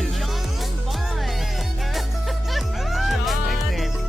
Vaughn, John from Vaughn.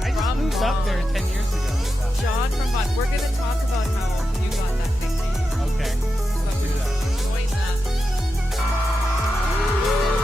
I just moved up there 10 years ago. So. John from Vaughn. We're going to talk about how you got that nickname. Okay. But Do that. join the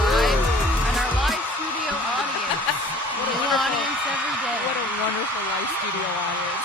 Live and our live studio audience. New audience every day. What a wonderful live studio audience.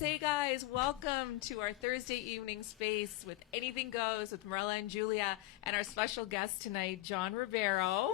Hey guys, welcome to our Thursday evening space with Anything Goes with Morella and Julia and our special guest tonight, John Rivero,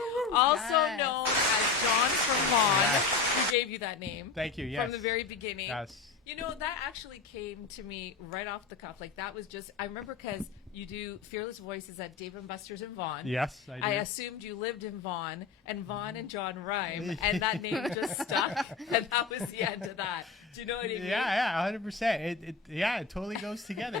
also Yes. known as John from Vaughn. Yes. Who gave you that name? Thank you. Yes. From the very beginning. Yes. You know, that actually came to me right off the cuff. Like, that was just, I remember because you do Fearless Voices at Dave & Buster's in Vaughan. Yes, I do. I assumed you lived in Vaughan, and Vaughan and John rhyme, and that name just stuck, and that was the end of that. Do you know what I mean? Yeah, 100%. It totally goes together.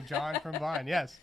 John from Vaughan. Yes,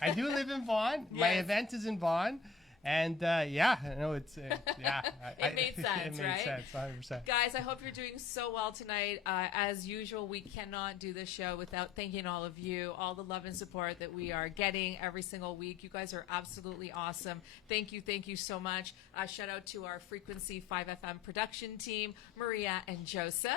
I do live in Vaughan. My Yes. event is in Vaughan, and it's It made sense, it made right? sense, 100%. Guys, I hope you're doing so well tonight. As usual, we cannot do this show without thanking all of you, all the love and support that we are getting every single week. You guys are absolutely awesome. Thank you so much. Shout out to our Frequency 5 FM production team, Maria and Joseph.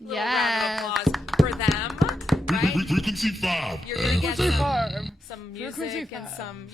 Little Yes. round of applause for them. Right? Frequency 5. You're going to get some Frequency music and 5. some,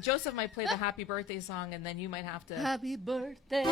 Joseph might play the happy birthday song, and then you might have to, Happy birthday.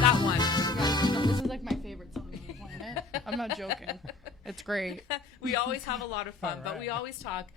that one. This is like my favorite song on the planet. I'm not joking. It's great. We always have a lot of fun, All but right. we always talk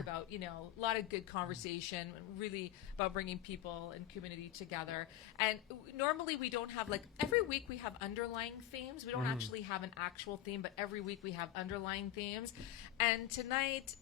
about, a lot of good conversation, really about bringing people and community together. And normally we don't have, every week we have underlying themes. We don't actually have an actual theme, but every week we have underlying themes. And tonight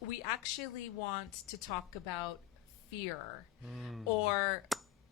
we actually want to talk about fear or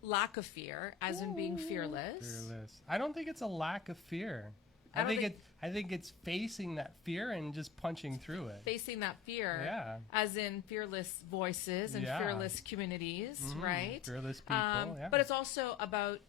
lack of fear, as in being fearless. Fearless. I don't think it's a lack of fear. I don't think- I think it's facing that fear and just punching through it. Facing that fear, Yeah. as in fearless voices and Yeah. fearless communities, right? Fearless people. Yeah. But it's also about,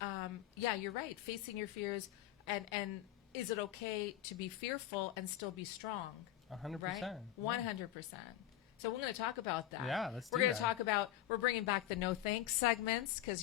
you're right, facing your fears, and is it okay to be fearful and still be strong, 100%. right? 100%. So we're going to talk about that. Yeah, let's We're do going to that. talk about, we're bringing back the no thanks segments because,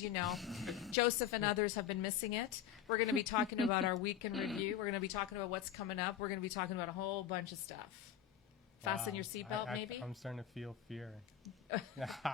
Joseph and others have been missing it. We're going to be talking about our week in review. We're going to be talking about what's coming up. We're going to be talking about a whole bunch of stuff. Fasten Wow. your seatbelt, maybe? I'm starting to feel fear.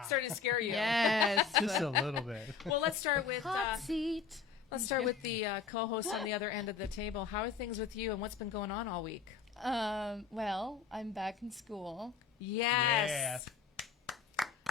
Starting to scare you. Yes. Just a little bit. Well, let's start with Hot seat. the co-host on the other end of the table. How are things with you, and what's been going on all week? Well, I'm back in school. Yes.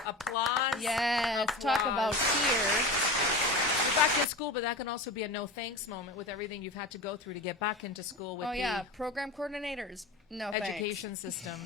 Applause. Yes. Talk about Applause. fear. You're back in school, but that can also be a no thanks moment with everything you've had to go through to get back into school with Oh yeah, program coordinators. No the thanks. education system.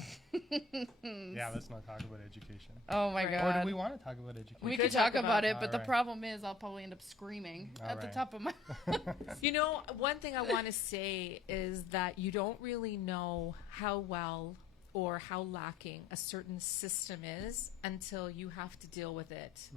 Yeah, let's not talk about education. Oh my Right. Or god. do we want to talk about education? We could could talk talk about about- it, but the Alright. problem is I'll probably end up screaming at the Alright. top of my. One thing I want to say is that you don't really know how well or how lacking a certain system is until you have to deal with it.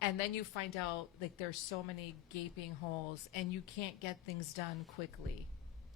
And then you find out there's so many gaping holes and you can't get things done quickly,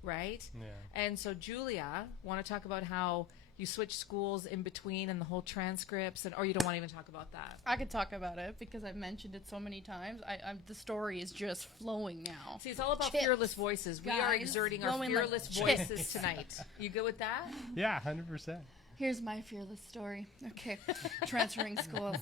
right? Yeah. And so Julia, want to talk about how you switch schools in between and the whole transcripts, or you don't want to even talk about that? I could talk about it because I've mentioned it so many times. The story is just flowing now. See, it's all about Chips. fearless voices. We are Guys, exerting our blowing like fearless chips. voices tonight. You good with that? Yeah, 100%. Here's my fearless story. Okay, transferring schools.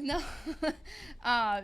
No,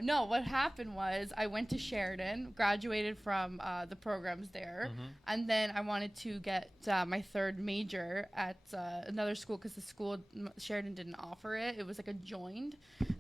no. What happened was I went to Sheridan, graduated from the programs there, and then I wanted to get my third major at another school because the school Sheridan didn't offer it. It was like a joined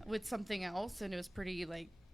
with something else, and it was pretty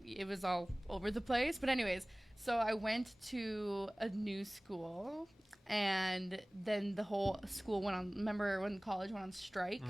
it was all over the place. But anyways, so I went to a new school. And then the whole school went on, remember when college went on strike?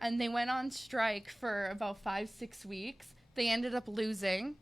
And they went on strike for about 5-6 weeks. They ended up losing.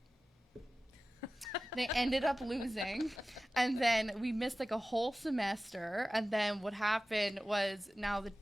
And then we missed a whole semester. And then what happened was now the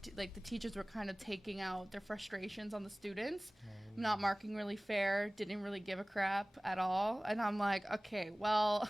teachers were kind of taking out their frustrations on the students. Not marking really fair, didn't really give a crap at all. And I'm like, okay, well,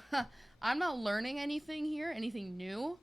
I'm not learning anything here, anything new.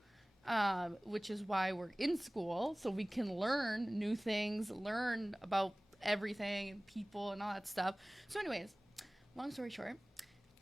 Which is why we're in school, so we can learn new things, learn about everything and people and all that stuff. So anyways, long story short,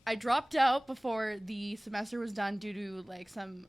I dropped out before the semester was done due to like some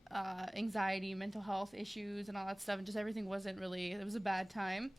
anxiety, mental health issues and all that stuff, and just everything wasn't really, it was a bad time.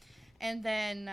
And then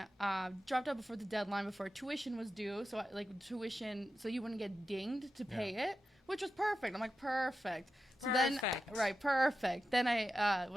dropped out before the deadline, before tuition was due. So tuition, so you wouldn't get dinged to pay it, which was perfect. I'm like, perfect. So perfect. Then I,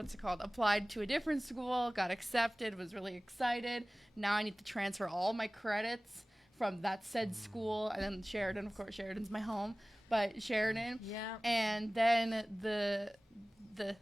applied to a different school, got accepted, was really excited. Now I need to transfer all my credits from that said school, and then Sheridan, of course, Sheridan's my home, but Sheridan. Yeah. And then the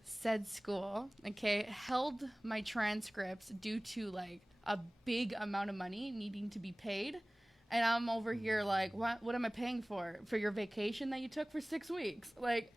said school, okay, held my transcripts due to like a big amount of money needing to be paid. And I'm over here like, what am I paying for? For your vacation that you took for 6 weeks? Like,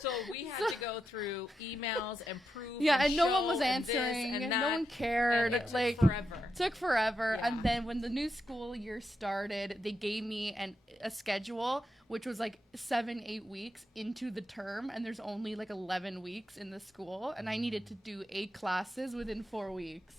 so we had to go through emails and proof. Yeah, and no one show was and this answering. and No that, one cared. and it took Like, forever. took forever. Yeah. And then when the new school year started, they gave me a schedule, which was like 7-8 weeks into the term. And there's only like 11 weeks in the school. And I needed to do 8 classes within 4 weeks.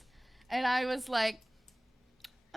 And I was like,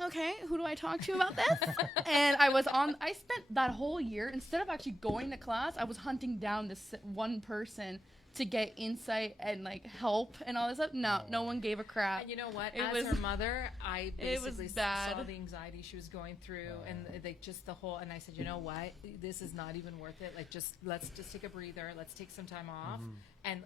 okay, who do I talk to about this? And I spent that whole year, instead of actually going to class, I was hunting down this one person to get insight and like help and all this stuff. No one gave a crap. And you know what? It As her mother, I basically bad. saw the anxiety she was going through, and like just the whole. And I said, you know what? This is not even worth it. Like, let's just take a breather. Let's take some time off and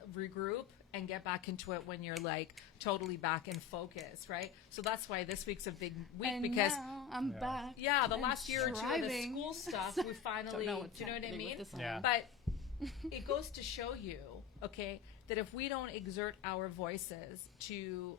regroup and get back into it when you're like totally back in focus, right? So that's why this week's a big week, And because now I'm back. yeah, the and last year or two of the striving. school stuff, we finally. Don't know Do what's you know what I happening mean? with this Yeah. one. But it goes to show you, okay, that if we don't exert our voices to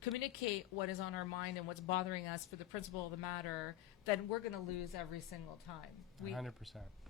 communicate what is on our mind and what's bothering us for the principle of the matter, then we're going to lose every single time. 100%.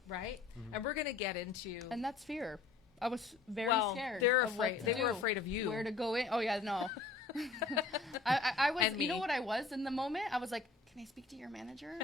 Right? And we're going to get into. And that's fear. I was very well, scared. they're of what afraid. to They were do, afraid of you. Where to go in? Oh yeah, no. I was. And You know me. what I was in the moment? I was like, "Can I speak to your manager?"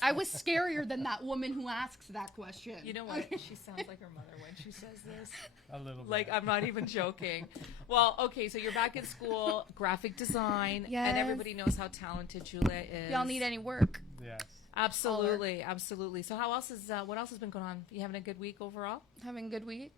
I was scarier than that woman who asks that question. You know what? She sounds like her mother when she says this. A little bit. Like, I'm not even joking. Well, okay, so you're back in school, graphic design, Yes. and everybody knows how talented Julia is. Y'all need any work? Yes. Absolutely, absolutely. So how else is what else has been going on? You having a good week overall? Having a good week.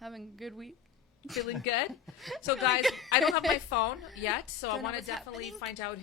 Having a good week. Feeling good? So guys, I don't have my phone yet, so I Don't know want to what's definitely happening. find out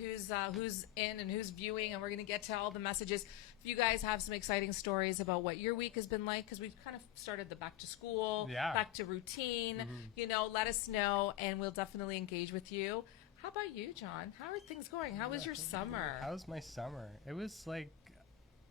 who's in and who's viewing, and we're going to get to all the messages. If you guys have some exciting stories about what your week has been like, because we've kind of started the back to school, Yeah. back to routine, you know, let us know, and we'll definitely engage with you. How about you, John? How are things going? How was your summer? How was my summer? It was like,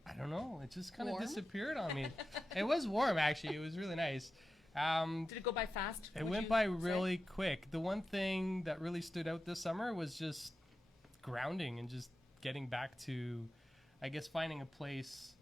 I don't know. It just kind of Warm? disappeared on me. It was warm, actually. It was really nice. Did it go by fast? It would went you by say? really quick. The one thing that really stood out this summer was just grounding and just getting back to, I guess, finding a place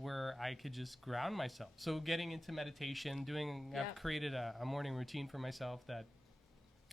where I could just ground myself. So getting into meditation, I've created a morning routine for myself that,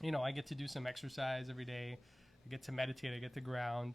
you know, I get to do some exercise every day. I get to meditate. I get to ground.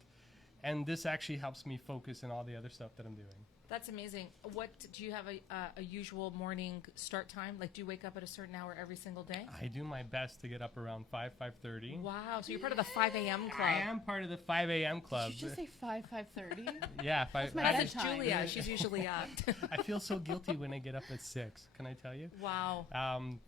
And this actually helps me focus in all the other stuff that I'm doing. That's amazing. What do you have a usual morning start time? Like, do you wake up at a certain hour every single day? I do my best to get up around 5:30. Wow, so you're part of the 5 a.m. club. I am part of the 5 a.m. club. Did you just say 5:30? Yeah, That's my That bed is time. Julia. She's usually up. I feel so guilty when I get up at 6. Can I tell you? Wow.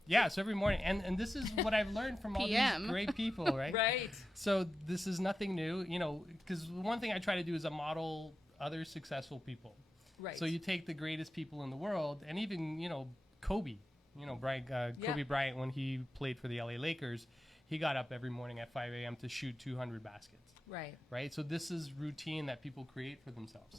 Yeah, so every morning, and this is what I've learned from all PM. these great people, right? Right. So this is nothing new, you know, because one thing I try to do is I model other successful people. Right. So you take the greatest people in the world, and even, you know, Kobe, Yeah. Kobe Bryant, when he played for the LA Lakers, he got up every morning at 5 a.m. to shoot 200 baskets. Right. Right? So this is routine that people create for themselves.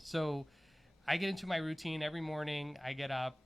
So I get into my routine every morning. I get up.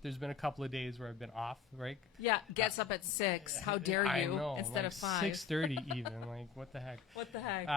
There's been a couple of days where I've been off, right? Yeah. Gets up at 6. How dare I you? know, Instead like of 5. 6:30 even. Like, what the heck? What the heck?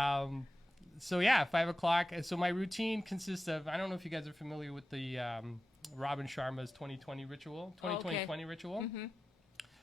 So yeah, 5 o'clock. So my routine consists of, I don't know if you guys are familiar with the Robin Sharma's 2020 ritual, 2020 ritual. Mm-hmm.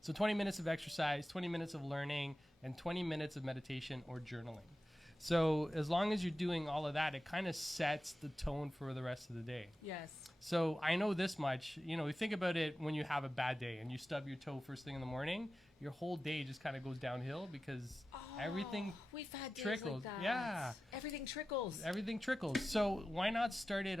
So 20 minutes of exercise, 20 minutes of learning, and 20 minutes of meditation or journaling. So as long as you're doing all of that, it kind of sets the tone for the rest of the day. Yes. So I know this much, you know, you think about it when you have a bad day and you stub your toe first thing in the morning, your whole day just kind of goes downhill because Everything we've had days trickles. like that. Yeah. Everything trickles. Everything trickles. So why not start it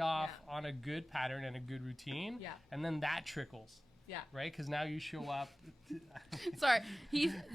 off Yeah. on a good pattern and a good routine? Yeah. And then that trickles, Yeah. right? Because now you show up. Sorry,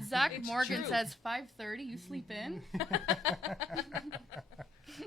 Zach It's Morgan true. says 5:30. You sleep in?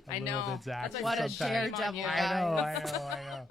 I little know. bit, Zach, That's What a sometimes. daredevil Yeah. guy. I know.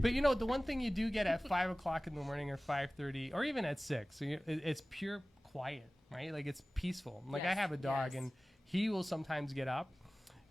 But you know, the one thing you do get at 5 o'clock in the morning or 5:30 or even at 6, so it's pure quiet, right? Like it's peaceful. Like I Yes, have a dog yes. and he will sometimes get up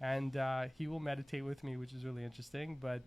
and he will meditate with me, which is really interesting. But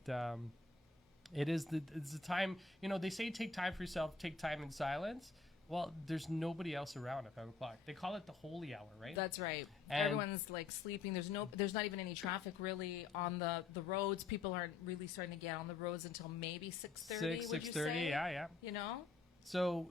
it's the time, you know, they say take time for yourself, take time in silence. Well, there's nobody else around at 5 o'clock. They call it the holy hour, right? That's right. And- Everyone's like sleeping. There's not even any traffic really on the roads. People aren't really starting to get on the roads until maybe 6:30. Would you 6:30, say? yeah. You know? So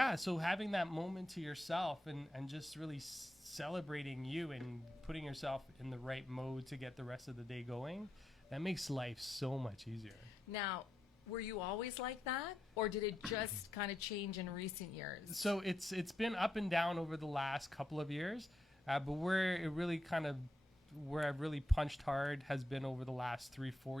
having that moment to yourself and just really celebrating you and putting yourself in the right mode to get the rest of the day going, that makes life so much easier. Now, were you always like that, or did it just kind of change in recent years? So it's been up and down over the last couple of years, but where I've really punched hard has been over the last 3-4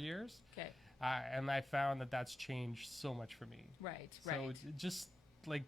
years, Okay. and I found that that's changed so much for me. Right. So Right. it's just like,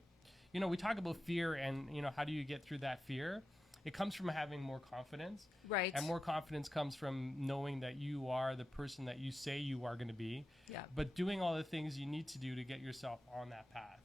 you know, we talk about fear and, you know, how do you get through that fear? It comes from having more confidence. Right. And more confidence comes from knowing that you are the person that you say you are going to be, Yeah. but doing all the things you need to do to get yourself on that path.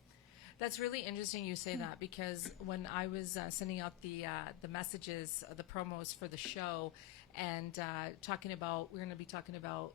That's really interesting you say that, because when I was sending out the messages, the promos for the show, and we're going to be talking about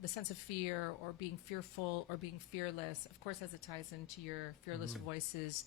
the sense of fear or being fearful or being fearless, of course, as it ties into your Fearless Voices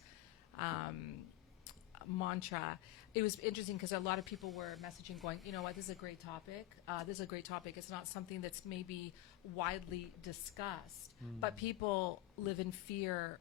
mantra. It was interesting because a lot of people were messaging going, you know what, this is a great topic. This is a great topic. It's not something that's maybe widely discussed, but people live in fear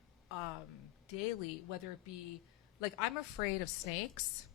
daily, whether it be, like, I'm afraid of snakes.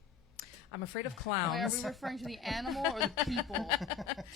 I'm afraid of Wait, are clowns. we referring to the animal or the people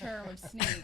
term of snake?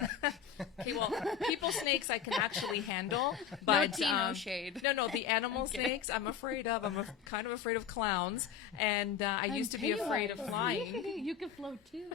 Okay, well, people snakes I can actually handle, No but tea, no shade. No, the animal Okay. snakes I'm afraid of. I'm kind of afraid of clowns, and I used to be And afraid of Pennywise. flying. You can float too.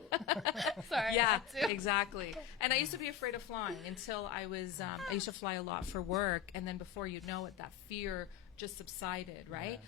Sorry. Yeah, I had to. exactly. And I used to be afraid of flying until I was. I used to fly a lot for work, and then before you know it, that fear just subsided, right?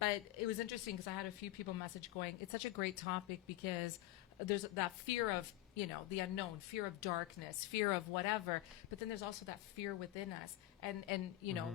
But it was interesting because I had a few people message going, it's such a great topic because there's that fear of, you know, the unknown, fear of darkness, fear of whatever, but then there's also that fear within us. And you know,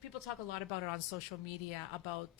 people talk a lot about it on social media, about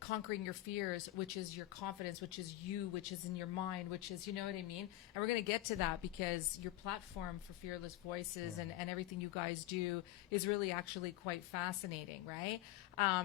conquering your fears, which is your confidence, which is you, which is in your mind, which is, you know what I mean? And we're going to get to that because your platform for Fearless Voices and everything you guys do is really actually quite fascinating, right?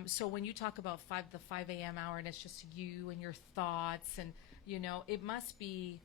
So when you talk about the 5 a.m. hour and it's just you and your thoughts, and, you know, it must be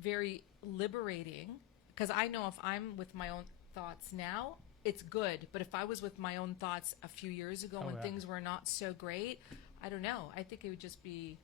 very liberating, because I know if I'm with my own thoughts now, it's good. But if I was with my own thoughts a few years ago when things were not so great, I don't know. I think it would just be,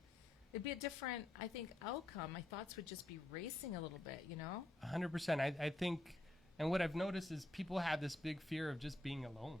it'd be a different, I think, outcome. My thoughts would just be racing a little bit, you know? 100%. I think, and what I've noticed is people have this big fear of just being alone,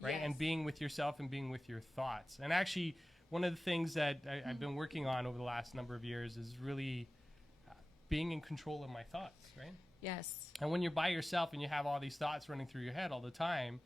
right? Yes. And being with yourself and being with your thoughts. And actually, one of the things that I've been working on over the last number of years is really being in control of my thoughts, right? Yes. And when you're by yourself and you have all these thoughts running through your head all the time,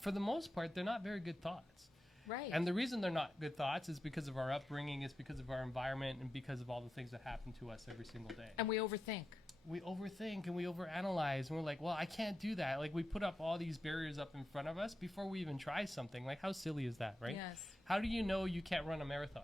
for the most part, they're not very good thoughts. Right. And the reason they're not good thoughts is because of our upbringing, it's because of our environment, and because of all the things that happen to us every single day. And we overthink. We overthink and we overanalyze, and we're like, well, I can't do that. Like, we put up all these barriers up in front of us before we even try something. Like, how silly is that, right? Yes. How do you know you can't run a marathon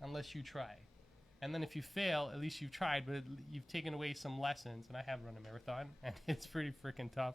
unless you try? And then if you fail, at least you've tried, but you've taken away some lessons. And I have run a marathon, and it's pretty freaking tough.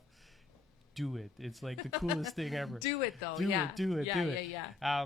Do it. It's like the coolest thing ever. Do it, though. Do yeah. it, do it, yeah, do it. Yeah.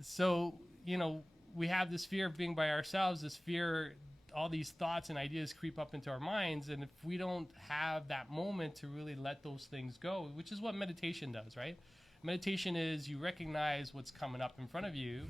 So, you know, we have this fear of being by ourselves, this fear, all these thoughts and ideas creep up into our minds. And if we don't have that moment to really let those things go, which is what meditation does, right? Meditation is you recognize what's coming up in front of you,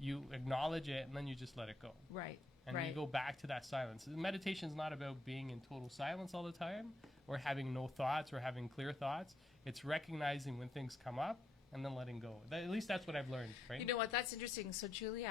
you acknowledge it, and then you just let it go. Right. And you go back to that silence. Meditation is not about being in total silence all the time or having no thoughts or having clear thoughts. It's recognizing when things come up and then letting go. At least that's what I've learned, right? You know what? That's interesting. So, Julia,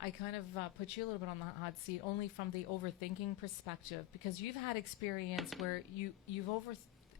I kind of put you a little bit on the hot seat only from the overthinking perspective, because you've had experience where you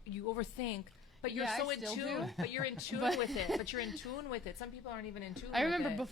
overthink, but you're Yeah, so I in still tune. do. But you're in tune But- with it. But you're in tune with it. Some people aren't even in tune. I remember with it.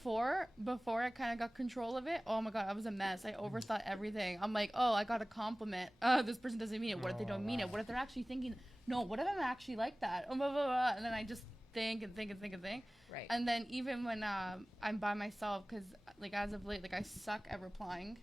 before I kind of got control of it. Oh my god, I was a mess. I overthought everything. I'm like, oh, I got a compliment. This person doesn't mean it. What if they don't mean it? What if they're actually thinking? No. What if I'm actually like that? Blah, blah, blah. And then I just think and think and think and think. Right. And then even when I'm by myself, because like as of late, like I suck at replying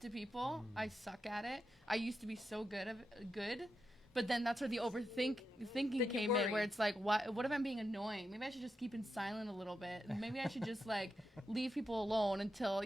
to people. I suck at it. I used to be so good. But then that's where the thinking Then you came in, where worry. it's like, what if I'm being annoying? Maybe I should just keep it silent a little bit. Maybe I should just like leave people alone until,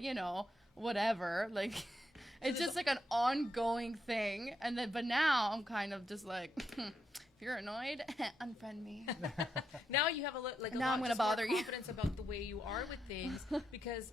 whatever. Like, it's just like an ongoing thing. And then, but now I'm kind of just like, if you're annoyed, unfriend me. Now you have a Now I'm lot gonna just more bother you. confidence about the way you are with things, because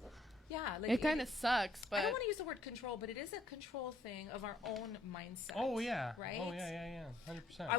like It kind of sucks, I but don't want to use the word control, but it is a control thing of our own mindset. Oh yeah. Right? Oh yeah. 100%.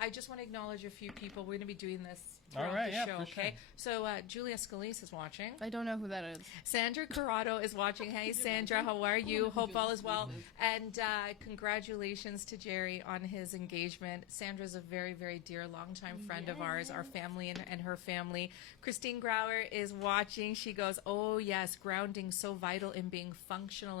I just want to acknowledge a few people. We're going to be doing this All throughout right, the yeah, show, for okay? So Julia Scalise is watching. I don't know who that is. Sandra Corrado is watching. Hey, Sandra, how are you? Hope all is well. And congratulations to Jerry on his engagement. Sandra's a very, very dear, longtime friend of ours, our family and her family. Christine Grauer is watching. She goes, oh, yes, grounding so vital in being functional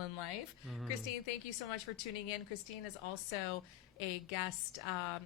in life. Christine, thank you so much for tuning in. Christine is also a guest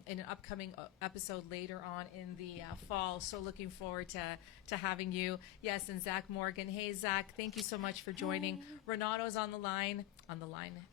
in an upcoming episode later on in the fall. So looking forward to having you. Yes, and Zach Morgan. Hey, Zach, thank you so much for joining. Renato's on the line.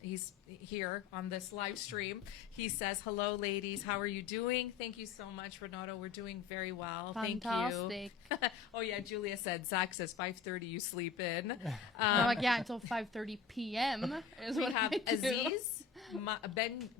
He's here on this live stream. He says, hello, ladies. How are you doing? Thank you so much, Renato. We're doing very well. Thank Fantastic. you. Oh, yeah, Julia said, Zach says 5:30 you sleep in. I'm like, yeah, until 5:30 p.m. is We what have I do. Aziz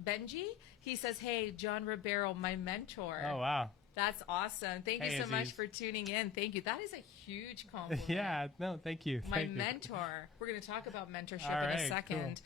Benji. He says, hey, John Ribeiro, my mentor. Oh wow. That's awesome. Thank Hey, you so much Aziz. for tuning in. Thank you. That is a huge compliment. Yeah. No, thank you. My Thank you. mentor. We're going to talk about mentorship All in a right, second.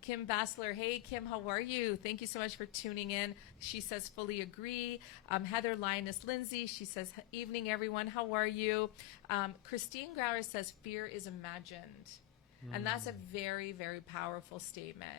Kim Bassler. Hey, Kim, how are you? Thank you so much for tuning in. She says, fully agree. Heather Linus Lindsay. She says, evening, everyone. How are you? Christine Grauer says, fear is imagined. And that's a very, very powerful statement.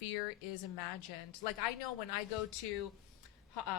Fear is imagined. Like, I know when I go to,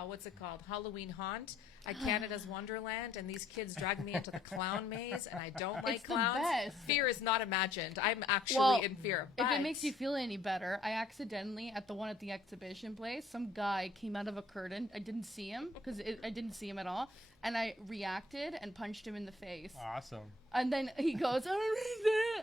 what's it called? Halloween Haunt at Canada's Wonderland, and these kids drag me into the clown maze, and I don't like It's the clowns. best. Fear is not imagined. I'm actually Well, in fear. If But it makes you feel any better, I accidentally, at the exhibition place, some guy came out of a curtain. I didn't see him because I didn't see him at all. And I reacted and punched him in the face. Awesome. And then he goes, "Oh,"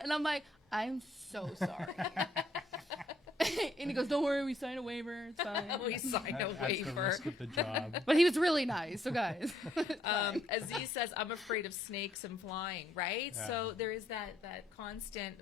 and I'm like, I'm so sorry. And he goes, don't worry, we signed a waiver. It's fine. we signed a That's the waiver. risk of the job. But he was really nice, so guys. it's fine. Aziz says, I'm afraid of snakes and flying, right? Yeah. So there is that constant,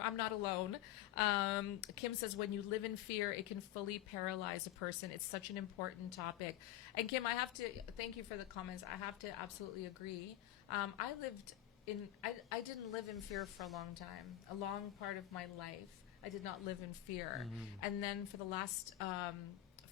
I'm not alone. Kim says, when you live in fear, it can fully paralyze a person. It's such an important topic. And Kim, I have to thank you for the comments. I have to absolutely agree. I didn't live in fear for a long time. A long part of my life, I did not live in fear. And then for the last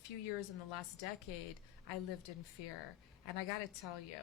few years in the last decade, I lived in fear. And I got to tell you,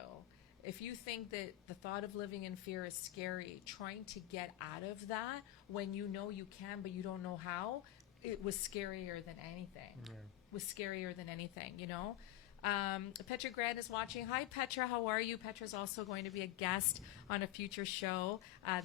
if you think that the thought of living in fear is scary, trying to get out of that when you know you can but you don't know how, it was scarier than anything. Was scarier than anything, you know? Petra Grant is watching. Hi, Petra. How are you? Petra's also going to be a guest on a future show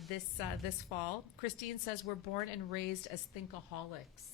this fall. Christine says, we're born and raised as thinkaholics.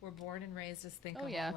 We're born and raised as thinkaholics. Oh, yeah.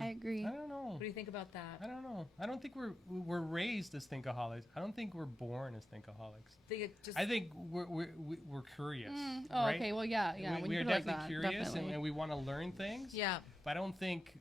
I agree. I don't know. What do you think about that? I don't know. I don't think we're raised as thinkaholics. I don't think we're born as thinkaholics. I think we're curious. Oh, right? okay. Well, yeah. When we you are put it like definitely that, curious, definitely. and we want to learn things. Yeah. But I don't think.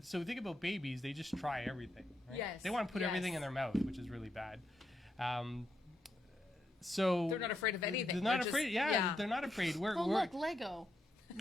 So think about babies; they just try everything. Right? Yes, They want to put yes. everything in their mouth, which is really bad. So They're not afraid of anything. They're not They're afraid. just- They're not afraid. We're Look, Lego.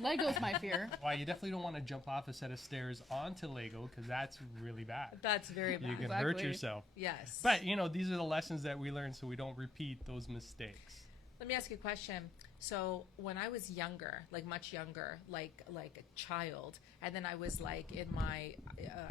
Lego's my fear. Well, you definitely don't want to jump off a set of stairs onto Lego because that's really bad. That's very bad. You can hurt Exactly. yourself. Yes. But these are the lessons that we learn so we don't repeat those mistakes. Let me ask you a question. So when I was younger, like much younger, like a child, and then I was like in my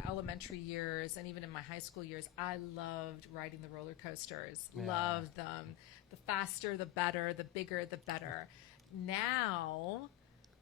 elementary years and even in my high school years, I loved riding the roller coasters. Yeah. Loved them. The faster, the better. The bigger, the better. Now,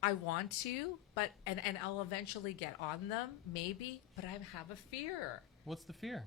I want to, but and I'll eventually get on them, maybe. But I have a fear. What's the fear?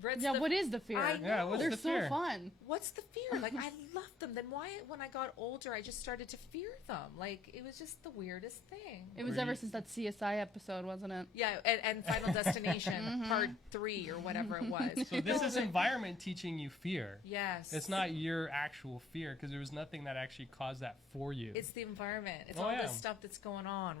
What's Yeah, the- what is the fear? I Yeah, know. what's They're the so fear? fun. What's the fear? Like, I loved them. Then why, when I got older, I just started to fear them? Like, it was just the weirdest thing. It was Were ever you- since that CSI episode, wasn't it? Yeah, and Final Destination, part 3 or whatever it was. So this is environment teaching you fear. Yes. It's not your actual fear because there was nothing that actually caused that for you. It's the environment. It's Oh, all yeah. this stuff that's going on,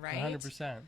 right? 100%.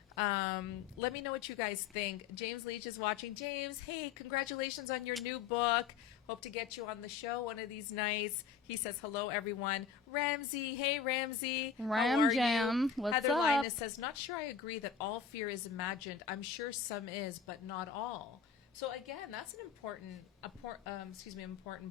Let me know what you guys think. James Leach is watching. James, hey, congratulations on your new book. Hope to get you on the show one of these nights. He says, hello, everyone. Ramsey, hey, Ramsey. How Ram are Jam, you? what's Heather up? Linus says, not sure I agree that all fear is imagined. I'm sure some is, but not all. So again, that's an important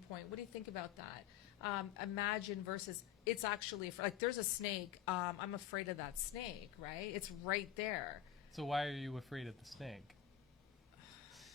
point. What do you think about that? Imagine versus it's actually, like there's a snake. I'm afraid of that snake, right? It's right there. So why are you afraid of the snake?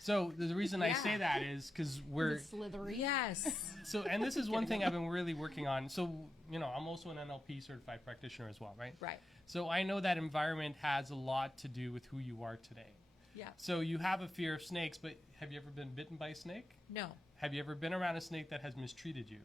So the reason I say Yeah. that is because we're Slithery. Yes. so, and this is one thing I've been really working on. So, you know, I'm also an NLP certified practitioner as well, right? Right. So I know that environment has a lot to do with who you are today. Yeah. So you have a fear of snakes, but have you ever been bitten by a snake? No. Have you ever been around a snake that has mistreated you?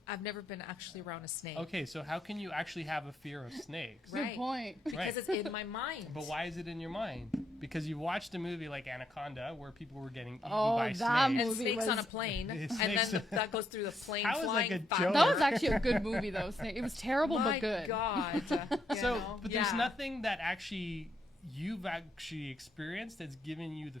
I've never been actually around a snake. Okay, so how can you actually have a fear of snakes? Good Right. point. Because Right. it's in my mind. But why is it in your mind? Because you watched a movie like Anaconda where people were getting eaten Oh, by that snakes. And movie snakes was- on a plane, and Snakes- then that goes through the plane How is that flying. a thunder. joke? That was actually a good movie, though. Snake. It was terrible, My but good. God. You So, know? but there's Yeah. nothing that actually you've actually experienced that's given you the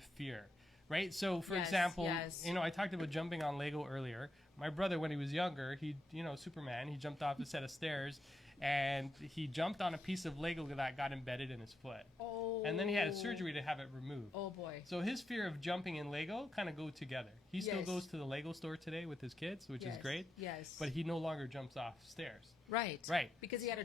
fear, right? So, for Yes, example, yes. you know, I talked about jumping on Lego earlier. My brother, when he was younger, he, you know, Superman, he jumped off a set of stairs and he jumped on a piece of Lego that got embedded in his foot. Oh. And then he had a surgery to have it removed. Oh boy. So his fear of jumping in Lego kind of go together. He still Yes. goes to the Lego store today with his kids, which is Yes. great, Yes. but he no longer jumps off stairs. Right. Right. Because he had a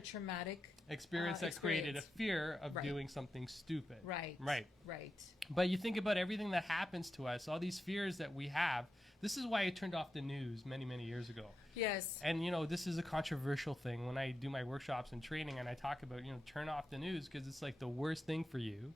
traumatic. Experience that created a experience. fear of Right. doing something stupid. Right. Right. Right. But you think about everything that happens to us, all these fears that we have. This is why I turned off the news many, many years ago. Yes. And, you know, this is a controversial thing when I do my workshops and training and I talk about, you know, turn off the news because it's like the worst thing for you.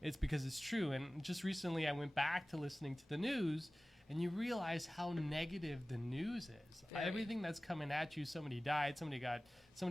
It's because it's true. And just recently I went back to listening to the news and you realize how negative the news is. Very. Everything that's coming at you, somebody died, somebody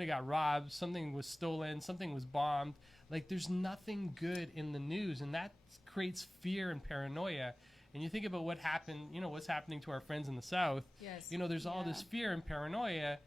got robbed, something was stolen, something was bombed. Like there's nothing good in the news and that creates fear and paranoia. And you think about what happened, you know, what's happening to our friends in the South. Yes. You know, there's all Yeah. this fear and paranoia,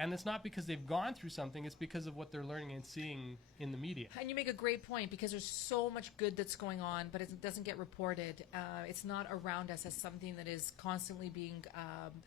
and it's not because they've gone through something, it's because of what they're learning and seeing in the media. And you make a great point because there's so much good that's going on, but it doesn't get reported. It's not around us as something that is constantly being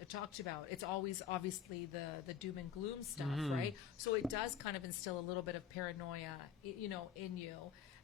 talked about. It's always obviously the doom and gloom stuff, right? So it does kind of instill a little bit of paranoia, you know, in you.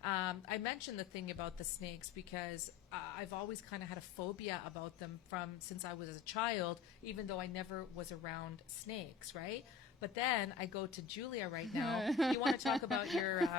I mentioned the thing about the snakes because I've always kind of had a phobia about them since I was a child, even though I never was around snakes, right? But then I go to Julia right now. You want to talk about your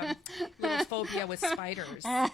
little phobia with spiders and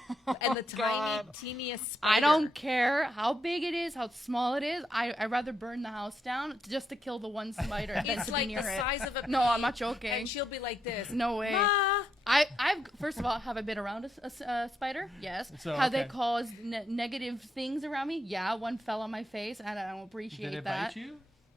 the tiny, teeniest spider. I don't care how big it is, how small it is. I'd rather burn the house down just to kill the one spider than It's to like be the near it. size of a No, pea, I'm not joking. And she'll be like this. No way. Ma! I've first of all, have I been around a spider? Yes. So, Have they okay. caused negative things around me? Yeah. One fell on my face, and I don't appreciate Did it that. bite you?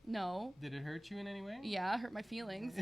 No. Did it hurt you in any way? Yeah, it hurt my feelings.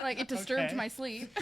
Like, it disturbed Okay. my sleep.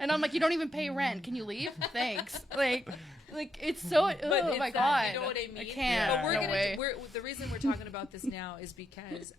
And I'm like, you don't even pay rent. Can you leave? Thanks. Like it's so. But Oh it's my that, god. you know what I mean? I can't. But we're no gonna. way. The reason we're talking about this now is because,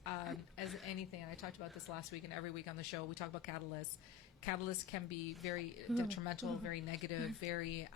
as anything, and I talked about this last week and every week on the show, we talk about catalysts. Catalysts can be very detrimental, very negative, very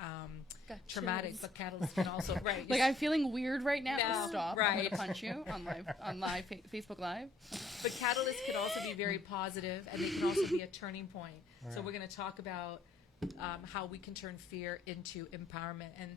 Got traumatic. chills. But catalysts can also right. Like, I'm feeling weird right now. No, Stop. I'm right. gonna punch you on live Facebook Live. But catalysts can also be very positive, and they can also be a turning point. So we're going to talk about how we can turn fear into empowerment. And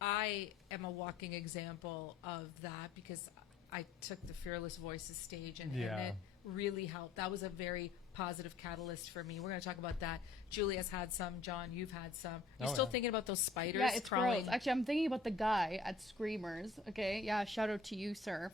I am a walking example of that because I took the Fearless Voices stage, and Yeah. it really helped. That was a very positive catalyst for me. We're going to talk about that. Julia's had some. John, you've had some. You're Oh, still yeah. thinking about those spiders Yeah, it's crawling? gross. Actually, I'm thinking about the guy at Screamers. Okay, yeah, shout out to you, sir,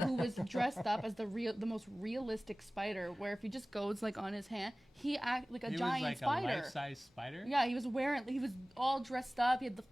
who was dressed up as the most realistic spider. Where if he just goes like on his hand, he act like a He giant was like spider. a life-size spider. Yeah, he was all dressed up. He had the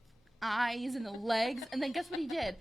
eyes and the legs, and then guess what he did?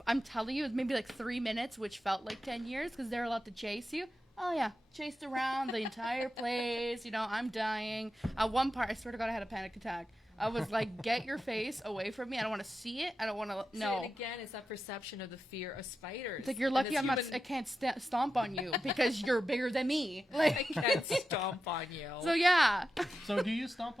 I'm telling you, it was maybe like 3 minutes, which felt like 10 years because they're allowed to chase you. Oh yeah, chased around the entire place. You know, I'm dying. At one part, I swear to God, I had a panic attack. I was like, "Get your face away from me! I don't want to see it. I don't want to. So, No." and again, it's that perception of the fear of spiders. It's like you're And lucky it's I can't stomp on you because you're bigger than me. I Like, can't stomp on you. so yeah, So do you stomp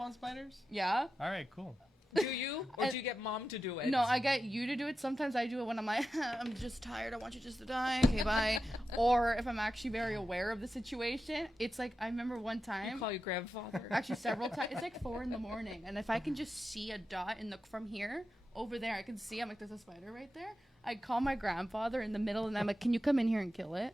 on spiders? yeah. All right, cool. Do you? Or do you get mom to do it? No, I get you to do it. Sometimes I do it when I'm like, I'm just tired. I want you just to die. Okay, bye. Or if I'm actually very aware of the situation, it's like I remember one You time, call your grandfather. actually several times. It's like 4 a.m, and if I can just see a dot from here over there, I can see. I'm like, there's a spider right there. I call my grandfather in the middle, and I'm like, can you come in here and kill it?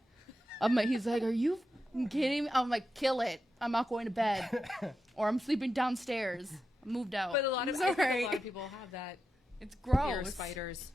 He's like, are you kidding me? I'm like, kill it. I'm not going to bed, or I'm sleeping downstairs. I moved out. But I think a lot of people have that It's fear gross. of spiders.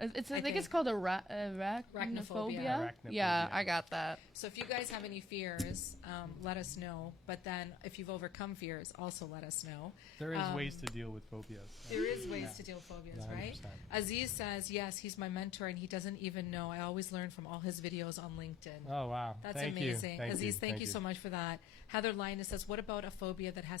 I think it's called arachnophobia. Arachnophobia. Yeah, I got that. So if you guys have any fears, let us know. But then if you've overcome fears, also let us know. There is ways to deal with phobias. There is ways to deal with phobias, Yeah, right? 100%. Aziz says, yes, he's my mentor and he doesn't even know. I always learn from all his videos on LinkedIn. Oh wow, That's Thank amazing. You. Aziz, thank you so much for that. Heather Linus says, what about a phobia that has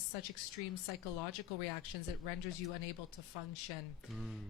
such extreme psychological reactions it renders you unable to function?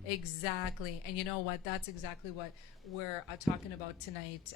Exactly. And you know what? That's exactly what we're talking about tonight,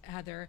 Heather.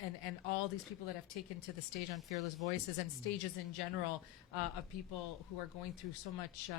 And all these people that have taken to the stage on Fearless Voices and stages in general of people who are going through so much,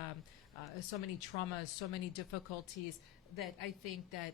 so many traumas, so many difficulties, that I think that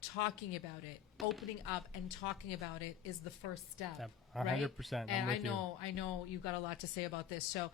talking about it, opening up and talking about it is the first step. 100%. And I'm with I know you've got a lot to say about this. So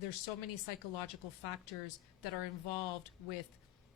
there's so many psychological factors that are involved with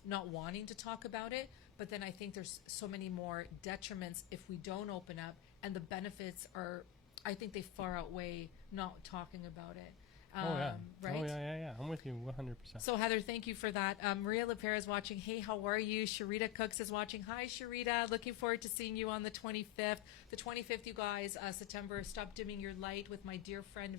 not wanting to talk about it, but then I think there's so many more detriments if we don't open up, and the benefits are, I think they far outweigh not talking about it. Oh yeah. Right? Oh yeah. I'm with you 100%. So Heather, thank you for that. Maria Lepera is watching. Hey, how are you? Sharita Cooks is watching. Hi, Sharita. Looking forward to seeing you on the 25th. The 25th, you guys, September, Stop Dimming Your Light with my dear friend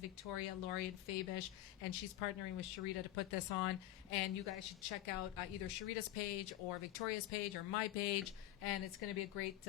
Victoria Laurie Fabish, and she's partnering with Sharita to put this on. And you guys should check out either Sharita's page or Victoria's page or my page. And it's going to be a great,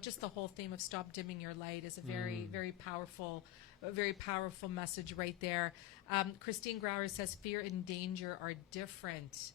just the whole theme of Stop Dimming Your Light is a very, very powerful message right there. Christine Grauer says fear and danger are different.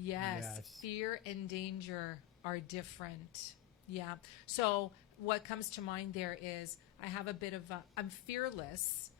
Yes, fear and danger are different. Yeah. So what comes to mind there is I have a bit of I'm fearless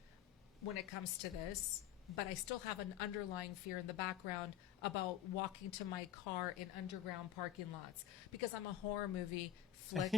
when it comes to this, but I still have an underlying fear in the background about walking to my car in underground parking lots because I'm a horror movie flick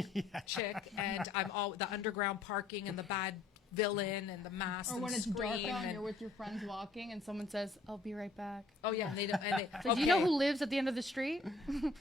chick, and I'm all the underground parking and the bad villain and the mask Or and when it's dark scream out and and you're with your friends walking and someone says, "I'll be right back." oh yeah, and they don't. And they, So do you know who lives at the end of the street?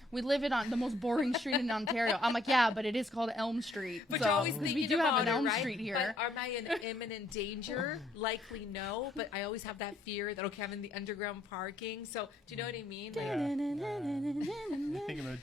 We live it on the most boring street in Ontario. I'm like, yeah, but it is called Elm Street. But so you're always we thinking do about have an it, Elm right? Street here. But am I in imminent danger? Likely no, but I always have that fear that okay, I'm in the underground parking. So do you know what I mean? Like, I think about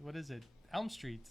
what is it? Elm Street.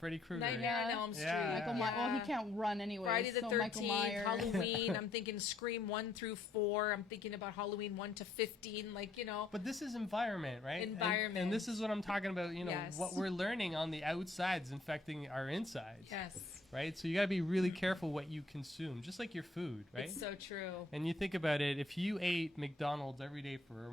Freddy Krueger. Nightmare on Yeah. Elm Street. Yeah. Michael Myers. Well, he can't run anyway. Friday the so Michael 13th, Myers. Halloween. I'm thinking Scream 1 through 4. I'm thinking about Halloween 1 to 15. Like, you know. But this is environment, right? Environment. And this is what I'm talking about, Yes. what we're learning on the outsides infecting our insides. Yes. Right? So you got to be really careful what you consume, just like your food, right? It's so true. And you think about it, if you ate McDonald's every day for a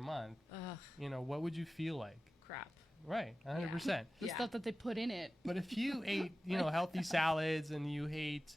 month, Ugh, what would you feel like? crap. Right, 100%. The Yeah. stuff that they put in it. But if you ate, healthy salads and you ate,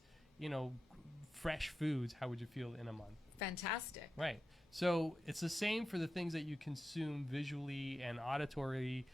fresh foods, how would you feel in a month? Fantastic. Right. So it's the same for the things that you consume visually and auditory.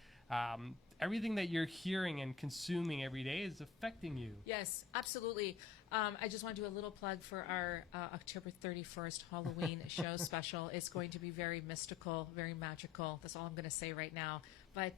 Everything that you're hearing and consuming every day is affecting you. Yes, absolutely. I just want to do a little plug for our October 31st Halloween show special. It's going to be very mystical, very magical. That's all I'm going to say right now. But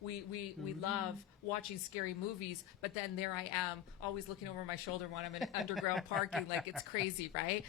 we love watching scary movies. But then there I am, always looking over my shoulder when I'm in underground parking, like it's crazy, right?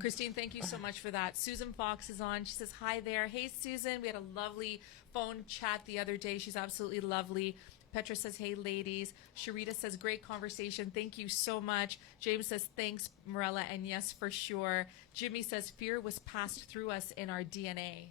Christine, thank you so much for that. Susan Fox is on. She says hi there. Hey Susan, we had a lovely phone chat the other day. She's absolutely lovely. Petra says, hey, ladies. Sharita says, great conversation. Thank you so much. James says, thanks, Morella. And yes, for sure. Jimmy says, fear was passed through us in our DNA.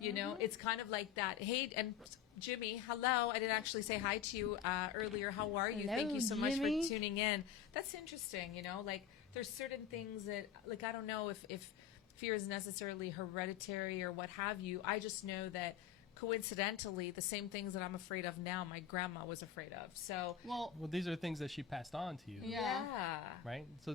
You know, it's kind of like that. Hey, and Jimmy, hello. I didn't actually say hi to you earlier. How are you? Hello, Thank you so much Jimmy. for tuning in. That's interesting, you know, like there's certain things that, like, I don't know if fear is necessarily hereditary or what have you. I just know that coincidentally, the same things that I'm afraid of now, my grandma was afraid of. So, Well, Well, these are things that she passed on to you. Yeah. Right? So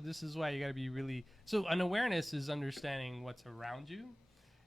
this is why you got to be really. So an awareness is understanding what's around you,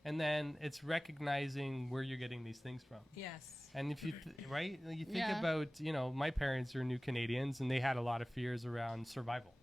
and then it's recognizing where you're getting these things from. Yes. And if you, right, you think Yeah. about, you know, my parents are new Canadians, and they had a lot of fears around survival.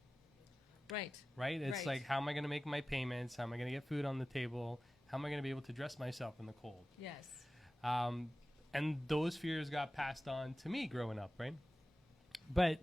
Right. Right? It's Right. like, how am I going to make my payments? How am I going to get food on the table? How am I going to be able to dress myself in the cold? Yes. And those fears got passed on to me growing up, right? But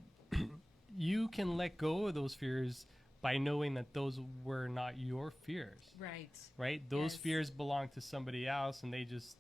you can let go of those fears by knowing that those were not your fears, Right. right? Those Yes. fears belong to somebody else and they just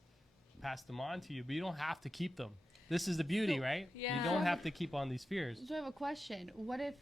passed them on to you, but you don't have to keep them. This is the beauty, So- right? yeah. You don't have to keep on these fears. so I have a question. What if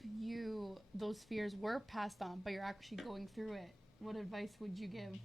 those fears were passed on, but you're actually going through it? What advice would you give?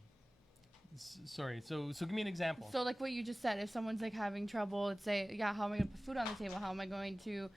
Sorry. So give me an example. So like what you just said, if someone's like having trouble, let's say, yeah, how am I going to put food on the table? How am I going to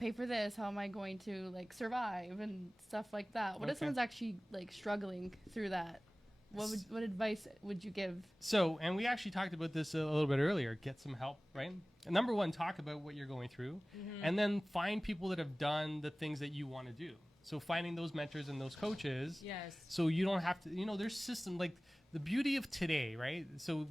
pay for this? How am I going to like survive and stuff like that? What if Okay. someone's actually like struggling through that? What advice would you give? So, and we actually talked about this a little bit earlier. Get some help, right? And number one, talk about what you're going through, and then find people that have done the things that you want to do. So finding those mentors and those coaches. Yes. So you don't have to, you know, there's system like the beauty of today, right? So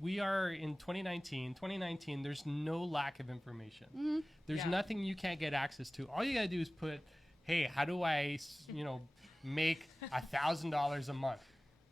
we are in 2019, there's no lack of information. There's Yeah. nothing you can't get access to. All you got to do is put, hey, how do I, you know, make $1,000 a month?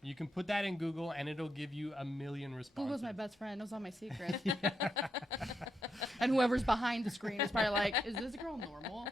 You can put that in Google and it'll give you a million responses. Google's my best friend. Knows all my secrets. And whoever's behind the screen is probably like, "Is this girl normal?"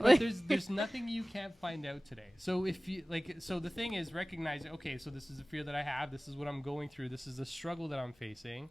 But there's nothing you can't find out today. So if you like, so the thing is recognizing, okay, so this is a fear that I have. This is what I'm going through. This is the struggle that I'm facing.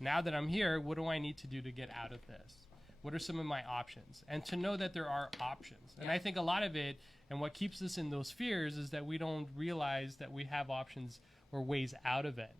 Now that I'm here, what do I need to do to get out of this? What are some of my options? And to know that there are options. And I think a lot of it, and what keeps us in those fears, is that we don't realize that we have options or ways out of it.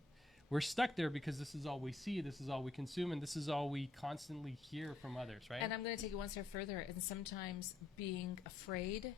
We're stuck there because this is all we see, this is all we consume, and this is all we constantly hear from others, right? And I'm going to take it one step further. And sometimes being afraid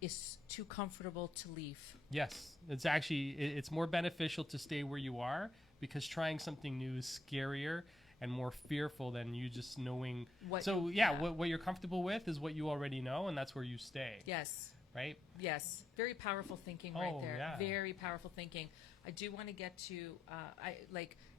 is too comfortable to leave. Yes, it's actually it's more beneficial to stay where you are, because trying something new is scarier and more fearful than you just knowing. What- So yeah. what you're comfortable with is what you already know, and that's where you stay. Yes. Right. Yes, very powerful thinking right Oh, there. yeah. Very powerful thinking. I do want to get to,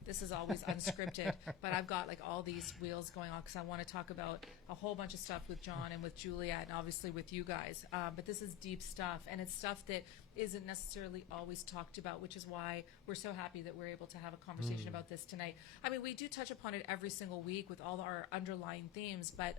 this is always unscripted, but I've got like all these wheels going on because I want to talk about a whole bunch of stuff with John and with Juliet and obviously with you guys. But this is deep stuff, and it's stuff that isn't necessarily always talked about, which is why we're so happy that we're able to have a conversation about this tonight. I mean, we do touch upon it every single week with all our underlying themes, but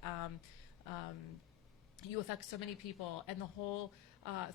you affect so many people, and the whole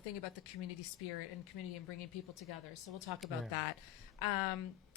thing about the community spirit and community and bringing people together. So we'll talk about that.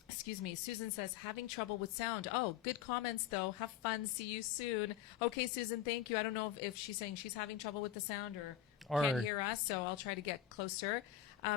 Excuse me. Susan says, having trouble with sound. Oh, good comments, though. Have fun. See you soon. Okay, Susan, thank you. I don't know if she's saying she's having trouble with the sound or can't hear us, so I'll try to get closer.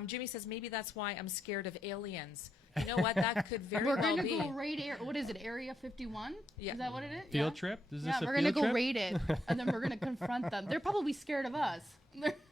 Jimmy says, maybe that's why I'm scared of aliens. You know what? That could very We're well gonna be. go raid what is it? Area 51? Yeah. Is that what it is? Field yeah. trip? Is this Yeah, a we're field gonna go trip? raid it, and then we're gonna confront them. They're probably scared of us.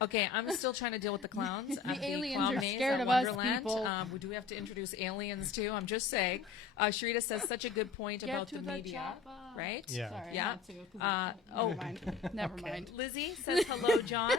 Okay, I'm still trying to deal with the clowns. The aliens clown are maze scared at of us, Wonderland. people. Do we have to introduce aliens too? I'm just saying. Sharita says such a good point Get about to the the media, chopper. right? Yeah. Sorry, Yeah. I had to, 'cause Oh. never mind. Never mind. Lizzie says hello, John.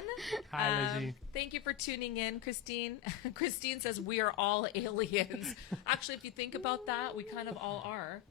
Hi, Lizzie. Thank you for tuning in, Christine. Christine says we are all aliens. Actually, if you think about that, we kind of all are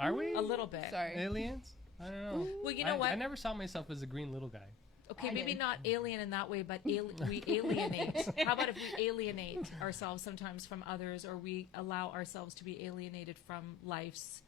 Are we a little bit. Sorry. aliens? I don't know. Well, you know what? I never saw myself as a green little guy. Okay, I maybe did. not alien in that way, but we alienate. How about if we alienate ourselves sometimes from others, or we allow ourselves to be alienated from life's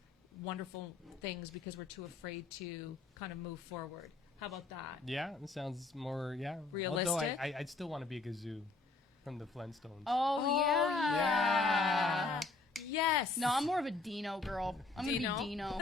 wonderful things because we're too afraid to kind of move forward. How about that? Yeah, it sounds more Realistic? Although I'd still want to be a Gazoo from the Flintstones. Oh, yeah. Yeah. Yes. No, I'm more of a Dino girl. I'm going to Dino? be Dino.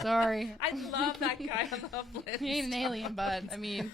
Sorry. I love that guy on the Flintstones. He ain't an alien, but, I mean.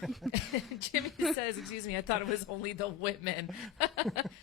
Jimmy says, excuse me, I thought it was only the Whitman.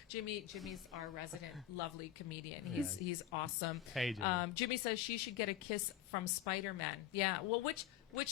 Jimmy's our resident lovely comedian. He's awesome. Hey, Jimmy. Jimmy says she should get a kiss from Spider-Man. Yeah. Well, which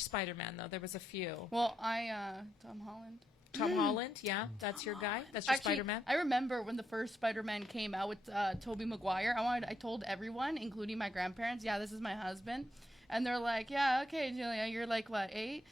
Spider-Man though? There was a few. Well, Tom Holland. Tom Holland, yeah, that's your guy. That's your Actually, Spider-Man. I remember when the first Spider-Man came out with Tobey Maguire. I told everyone, including my grandparents, yeah, this is my husband. And they're like, yeah, okay, Julia, you're like, what, 8?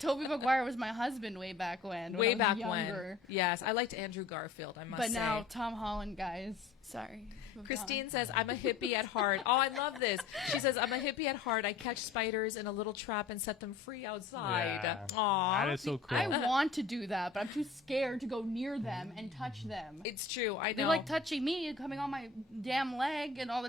Tobey Maguire was my husband way back when. Way I was back younger. when. Yes, I liked Andrew Garfield, I must But say. now, Tom Holland, guys. Sorry. Moved Christine on. says, I'm a hippie at heart. Oh, I love this. She says, I'm a hippie at heart. I catch spiders in a little trap and set them free outside. Yeah. Aw. That is so cool. I want to do that, but I'm too scared to go near them and touch them. It's true. I know. They're like touching me, coming on my damn leg and all the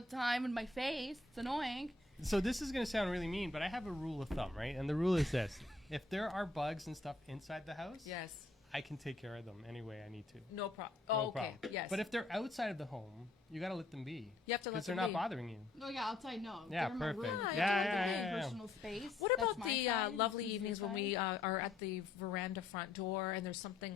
time and my face. It's annoying. So this is going to sound really mean, but I have a rule of thumb, right? And the rule is this. If there are bugs and stuff inside the house, Yes. I can take care of them any way I need to. No problem. No Oh, okay. problem. Yes. But if they're outside of the home, you got to let them be. You have to let Because they're them not be. bothering you. No, yeah, outside, no. Yeah, They're in my perfect. room. Right. Yeah. Personal space. What That's about my the side. lovely This is your evenings when side. we are at the veranda front door and there's something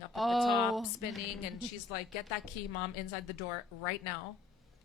up at Oh. the top spinning and she's like, get that key, Mom, inside the door right now.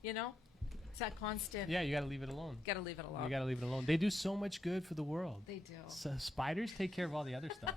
You know? It's that constant. Yeah, you got to leave it alone. Gotta leave it alone. You got to leave it alone. They do so much good for the world. They do. So spiders take care of all the other stuff.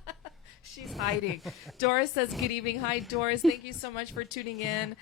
She's hiding. Doris says, good evening. Hi, Doris. Thank you so much for tuning in.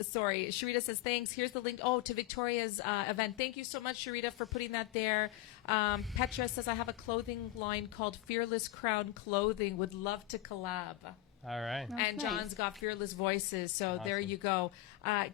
Sorry, Sharita says, thanks. Here's the link. Oh, to Victoria's event. Thank you so much, Sharita, for putting that there. Petra says, I have a clothing line called Fearless Crown Clothing. Would love to collab. All right. That's And nice. John's got Fearless Voices, so there Awesome. you go.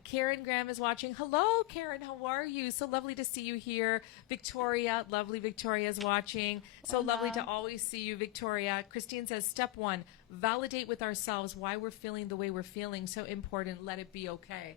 Karen Graham is watching. Hello, Karen. How are you? So lovely to see you here. Victoria, lovely Victoria is watching. So Hola. lovely to always see you, Victoria. Christine says, step 1, validate with ourselves why we're feeling the way we're feeling. So important. Let it be okay.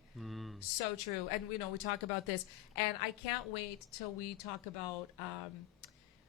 So true. And, we talk about this. And I can't wait till we talk about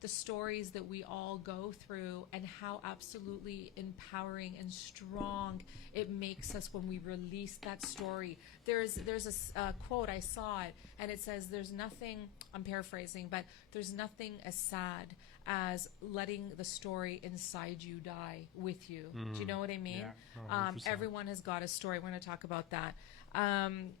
the stories that we all go through and how absolutely empowering and strong it makes us when we release that story. There's a quote, I saw it, and it says, there's nothing, I'm paraphrasing, but there's nothing as sad as letting the story inside you die with you. Do you know what I mean? Yeah, 100%. Everyone has got a story. We're going to talk about that.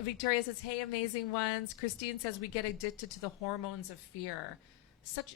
Victoria says, hey, amazing ones. Christine says, we get addicted to the hormones of fear. Such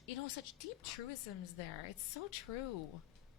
deep truisms there. It's so true.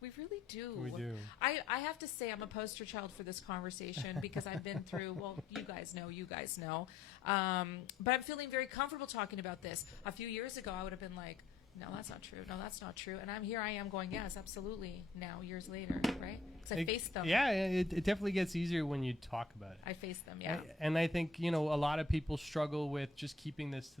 We really do. We do. I have to say I'm a poster child for this conversation because I've been through, well, you guys know. But I'm feeling very comfortable talking about this. A few years ago, I would have been like, no, that's not true. No, that's not true. And I am going, yes, absolutely. Now, years later, right? Because I faced them. Yeah, it definitely gets easier when you talk about it. I faced them, yeah. And I think, a lot of people struggle with just keeping this to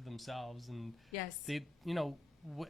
themselves. And Yes. they,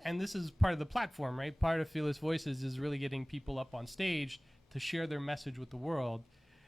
and this is part of the platform, right? Part of Fearless Voices is really getting people up on stage to share their message with the world.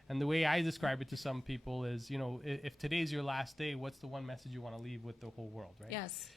And the way I describe it to some people is, if today's your last day, what's the one message you want to leave with the whole world, right? Yes.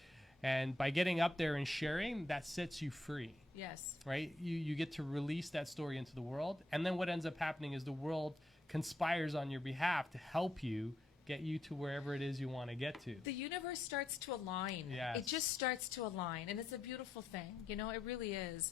And by getting up there and sharing, that sets you free, Yes. right? You get to release that story into the world. And then what ends up happening is the world conspires on your behalf to help you get you to wherever it is you want to get to. The universe starts to align. Yes. It just starts to align, and it's a beautiful thing. It really is.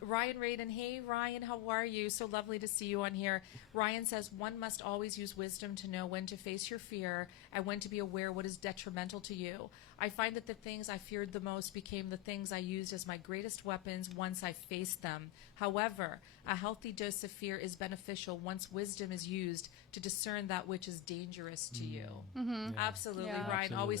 Ryan Radin, hey Ryan, how are you? So lovely to see you on here. Ryan says, one must always use wisdom to know when to face your fear and when to be aware what is detrimental to you. I find that the things I feared the most became the things I used as my greatest weapons once I faced them. However, a healthy dose of fear is beneficial once wisdom is used to discern that which is dangerous to you. Yeah. Absolutely, Yeah. Ryan. Always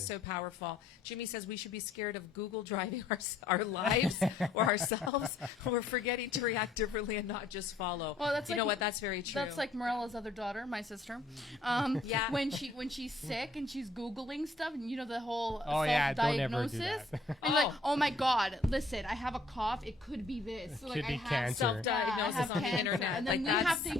so Absolutely. powerful. Jimmy says we should be scared of Google driving our lives or ourselves. We're forgetting to react differently and not just follow. Well, that's you like, know what? That's very true. That's like Morella's other daughter, my sister. Yeah. When she's sick and she's Googling stuff, and you know the whole Oh, yeah, don't ever do self-diagnosis. that. And you're like, oh my God, listen, I have a cough. It could be this. So, Could like, be I have cancer. Self-diagnosis I have on the cancer. internet. And then Like, we have that's- to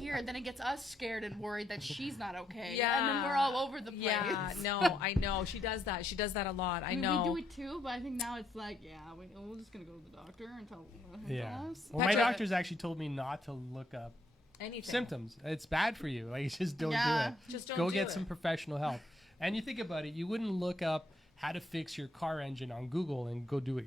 hear it. Then it gets us scared and worried that she's not okay. Yeah. And then we're all over the place. Yeah, no, I know. She does that. She does that a lot. I know. We do it too, but I think now it's like, we're just going to go to the doctor and tell Yeah. us. Well, my Petra- doctor's actually told me not to look up Anything. symptoms. It's bad for you. Like, just don't Yeah. do it. Just don't Go do get it. some professional help. And you think about it, you wouldn't look up how to fix your car engine on Google and go do it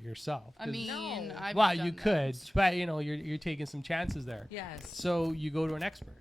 yourself. I 'Cause- mean, No. I've well, done you that. could, but you're taking some chances there. Yes. So you go to an expert.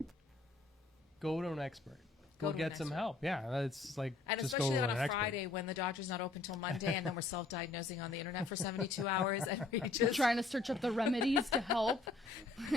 Go to an expert. Go Go to an get some expert. help. Yeah, it's like And just especially go on to a an expert. Friday when the doctor's not open till Monday, and then we're self-diagnosing on the internet for 72 hours, and we just Trying to search up the remedies to help.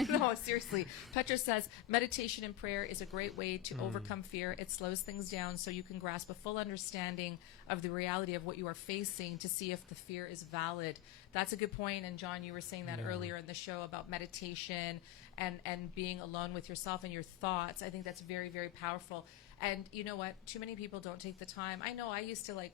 no, seriously. Petra says meditation and prayer is a great way to overcome fear. It slows things down so you can grasp a full understanding of the reality of what you are facing to see if the fear is valid. That's a good point. And John, you were saying that earlier in the show about meditation and being alone with yourself and your thoughts. I think that's very, very powerful. And you know what? Too many people don't take the time. I know I used to like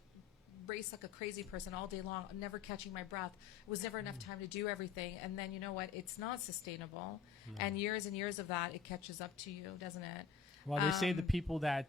race like a crazy person all day long, never catching my breath. It was never enough time to do everything. And then you know what? It's not sustainable. And years of that, it catches up to you, doesn't it? Well, they say the people that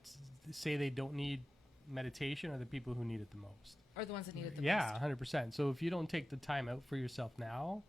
say they don't need meditation are the people who need it the most. Or the ones that need it the Yeah, most. 100%. So if you don't take the time out for yourself now,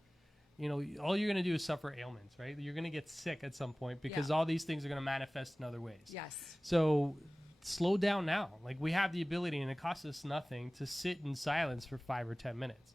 all you're going to do is suffer ailments, right? You're going to get sick at some point because Yeah. all these things are going to manifest in other ways. Yes. So slow down now. Like, we have the ability, and it costs us nothing, to sit in silence for 5 or 10 minutes.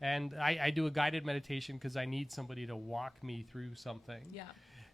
And I do a guided meditation because I need somebody to walk me through something. Yeah.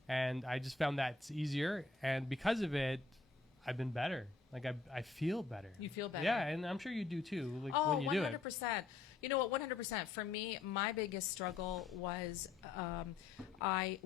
And I just found that's easier. And because of it, I've been better. Like, I feel better. You feel better. Yeah, and I'm sure you do too, like, Oh, when you do it. 100%. You know what? 100%. For me, my biggest struggle was I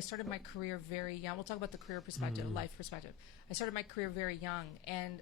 started my career very young. We'll talk about the career perspective, life perspective. I started my career very young, and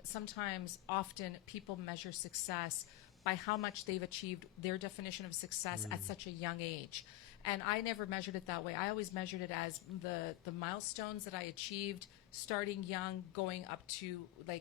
often people measure success by how much they've achieved their definition of success at such a young age. And I never measured it that way. I always measured it as the milestones that I achieved starting young, going up to the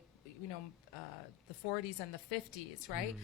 40s and the 50s, right?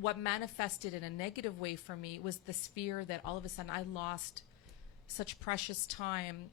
What manifested in a negative way for me was this fear that all of a sudden I lost such precious time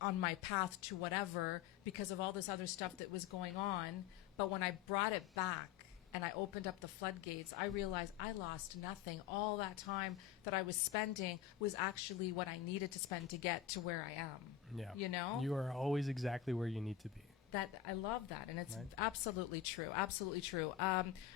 on my path to whatever because of all this other stuff that was going on. But when I brought it back and I opened up the floodgates, I realized I lost nothing. All that time that I was spending was actually what I needed to spend to get to where I am. Yeah. You know? You are always exactly where you need to be. That I love that, and it's Right. absolutely true. Absolutely true.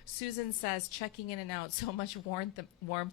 Susan says, checking in and out, so much warmth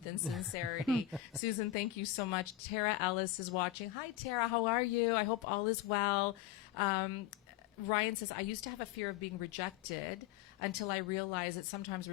and sincerity. Susan, thank you so much. Tara Ellis is watching. Hi, Tara. How are you? I hope all is well. Ryan says, I used to have a fear of being rejected until I realized that sometimes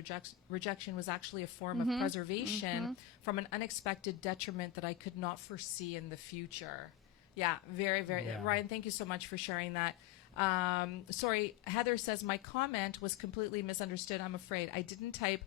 rejection was actually a form of preservation from an unexpected detriment that I could not foresee in the future. Yeah, very, very. Yeah. Ryan, thank you so much for sharing that. Sorry, Heather says my comment was completely misunderstood. I'm afraid I didn't type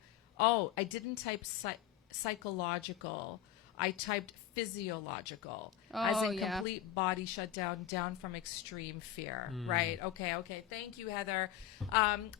psychological. I typed physiological, as Oh, in yeah. complete body shutdown, down from extreme fear. Right? Okay. Thank you, Heather.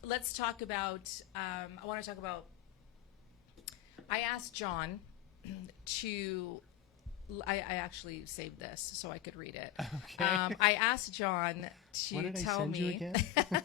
Let's talk about. I want to talk about. I asked John to. I actually saved this so I could read it. Okay. I asked John to What did I tell send you me. again?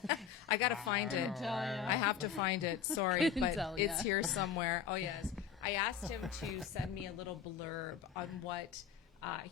I gotta find it. Tell ya. I have to find it. Sorry, Couldn't but tell it's ya. here somewhere. Oh yes, I asked him to send me a little blurb on what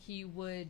he would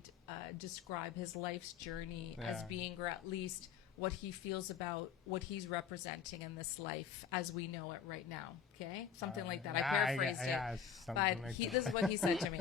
describe his life's journey as Yeah. being, or at least what he feels about what he's representing in this life as we know it right now. Okay, something like that. I paraphrased it. Something But like that. this is what he said to me.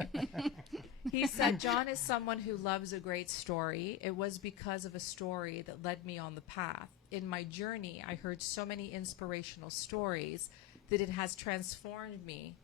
He said, John is someone who loves a great story. It was because of a story that led me on the path. In my journey, I heard so many inspirational stories that it has transformed me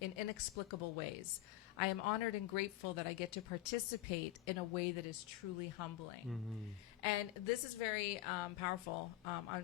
in inexplicable ways. I am honored and grateful that I get to participate in a way that is truly humbling. And this is very powerful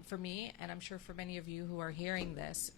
for me, and I'm sure for many of you who are hearing this.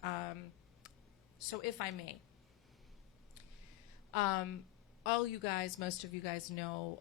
So if I may, All you guys, most of you guys know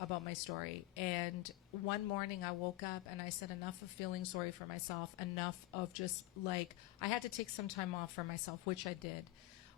about my story. And one morning I woke up and I said, enough of feeling sorry for myself, enough of just like, I had to take some time off for myself, which I did.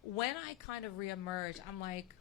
When I kind of reemerged, I'm like,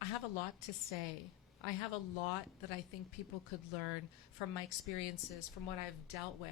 I have a lot to say. I have a lot that I think people could learn from my experiences, from what I've dealt with.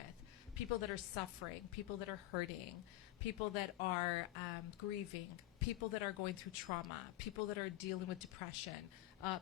People that are suffering, people that are hurting, people that are grieving, people that are going through trauma, people that are dealing with depression,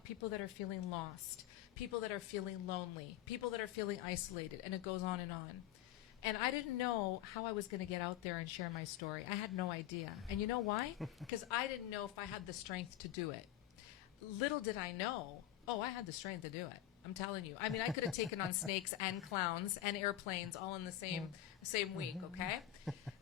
people that are feeling lost, people that are feeling lonely, people that are feeling isolated, and it goes on and on. And I didn't know how I was going to get out there and share my story. I had no idea. And you know why? Because I didn't know if I had the strength to do it. Little did I know, I had the strength to do it. I'm telling you. I mean, I could have taken on snakes and clowns and airplanes all in the same week, okay?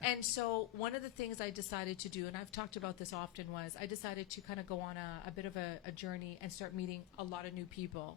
And so one of the things I decided to do, and I've talked about this often, was I decided to kind of go on a bit of a journey and start meeting a lot of new people.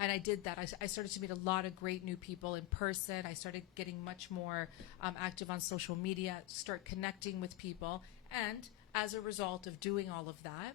And I did that. I started to meet a lot of great new people in person. I started getting much more active on social media, start connecting with people. And as a result of doing all of that,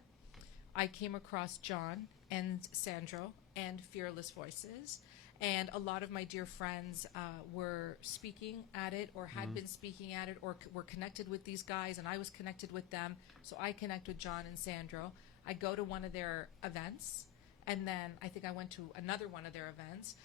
I came across John and Sandro and Fearless Voices. And a lot of my dear friends were speaking at it or had been speaking at it or were connected with these guys, and I was connected with them. So I connect with John and Sandro. I go to one of their events, and then I think I went to another one of their events.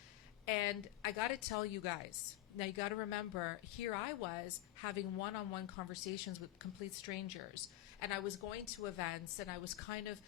And I got to tell you guys, now you got to remember, here I was having one-on-one conversations with complete strangers. And I was going to events, and I was kind of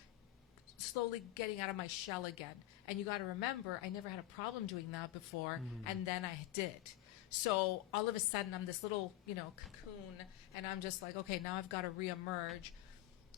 slowly getting out of my shell again. And you got to remember, I never had a problem doing that before, and then I did. So all of a sudden, I'm this little, cocoon, and I'm just like, okay, now I've got to reemerge.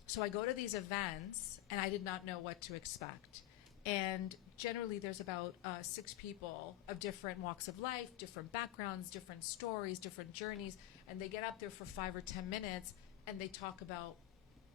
So I go to these events, and I did not know what to expect. And generally, there's about 6 people of different walks of life, different backgrounds, different stories, different journeys, and they get up there for 5 or 10 minutes, and they talk about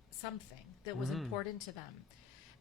something that was important to them.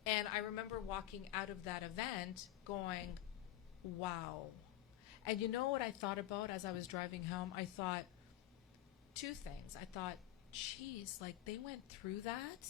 And I remember walking out of that event going, wow. And you know what I thought about as I was driving home? I thought 2 things. I thought, geez, like they went through that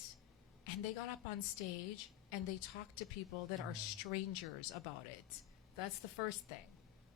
and they got up on stage and they talked to people that are strangers about it. That's the first thing,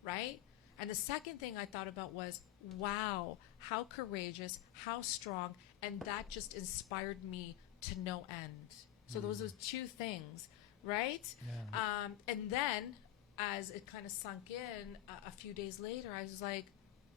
right? And the second thing I thought about was, wow, how courageous, how strong, and that just inspired me to no end. So those are 2 things, right? Yeah. And then as it kind of sunk in a few days later, I was like,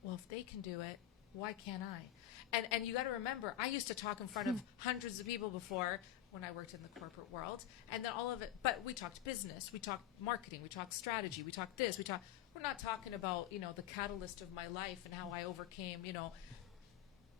well, if they can do it, why can't I? And you got to remember, I used to talk in front of hundreds of people before when I worked in the corporate world. And then all of it, but we talked business, we talked marketing, we talked strategy, we talked this, we're not talking about, the catalyst of my life and how I overcame,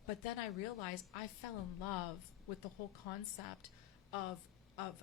But then I realized I fell in love with the whole concept of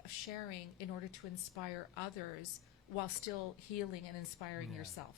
sharing in order to inspire others while still healing and inspiring yourself.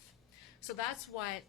So that's what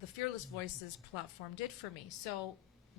the Fearless Voices platform did for me. So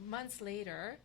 months later,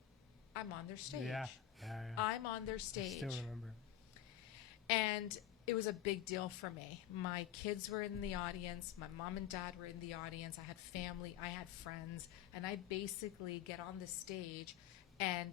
I'm on their stage. Yeah. I'm on their stage. I still remember. And it was a big deal for me. My kids were in the audience. My mom and dad were in the audience. I had family. I had friends. And I basically get on the stage and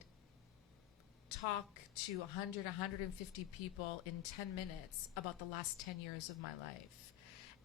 talk to 100, 150 people in 10 minutes about the last 10 years of my life.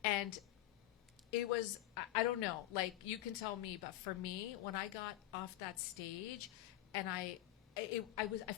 And it was, I don't know, like you can tell me, but for me, when I got off that stage and I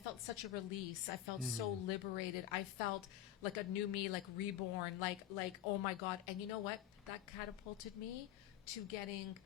felt such a release. I felt so liberated. I felt like a new me, like reborn, like, oh my God. And you know what? That catapulted me to getting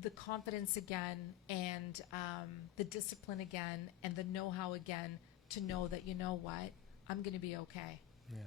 the confidence again and the discipline again and the know-how again to know that, you know what? I'm going to be okay. Yeah.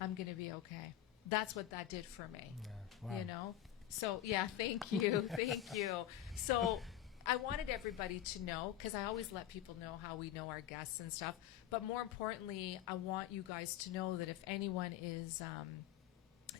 I'm going to be okay. That's what that did for me. Yeah. Wow. So yeah, thank you. Thank you. So I wanted everybody to know, because I always let people know how we know our guests and stuff. But more importantly, I want you guys to know that if anyone is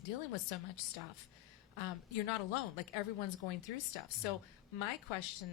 dealing with so much stuff, you're not alone. Like everyone's going through stuff. So my question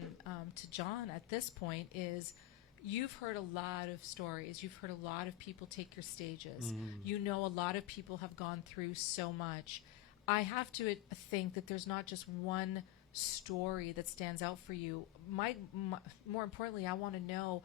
to John at this point is, you've heard a lot of stories. You've heard a lot of people take your stages. You know, a lot of people have gone through so much. I have to think that there's not just one story that stands out for you. More importantly, I want to know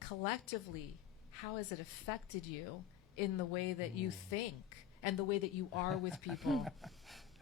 collectively, how has it affected you in the way that you think and the way that you are with people?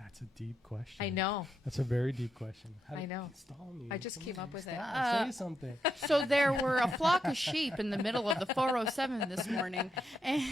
That's a deep question. I know. That's a very deep question. I know. Stall me. I just came up with it. Say something. So there were a flock of sheep in the middle of the 407 this morning. And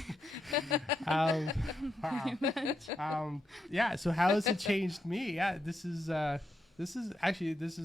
Yeah. So how has it changed me? Yeah. This is a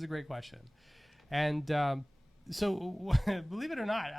great question. And so believe it or not,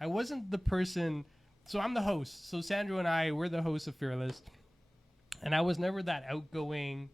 I wasn't the person. So I'm the host. So Sandro and I, we're the hosts of Fearless. And I was never that outgoing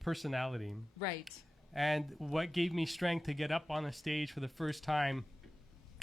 personality. Right. And what gave me strength to get up on a stage for the first time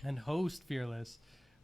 and host Fearless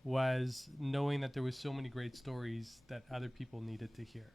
was knowing that there was so many great stories that other people needed to hear.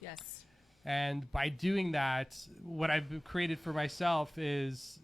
Yes. And by doing that, what I've created for myself is,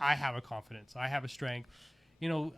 I have a confidence. I have a strength.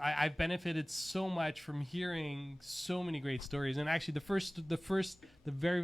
I've benefited so much from hearing so many great stories. And actually, and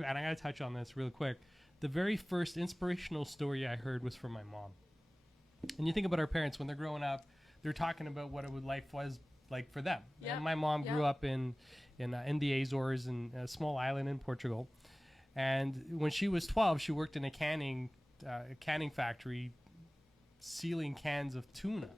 I got to touch on this real quick. The very first inspirational story I heard was from my mom. And you think about our parents when they're growing up, they're talking about what life was like for them. Yeah. And my mom grew up in the Azores, in a small island in Portugal. And when she was 12, she worked in a canning factory, sealing cans of tuna.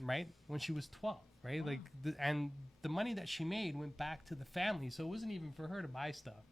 Right? When she was 12, right? Wow. And the money that she made went back to the family. So it wasn't even for her to buy stuff.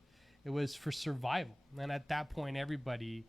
It was for survival. And at that point, everybody,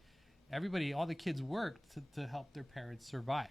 all the kids worked to help their parents survive.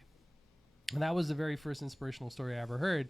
And that was the very first inspirational story I ever heard,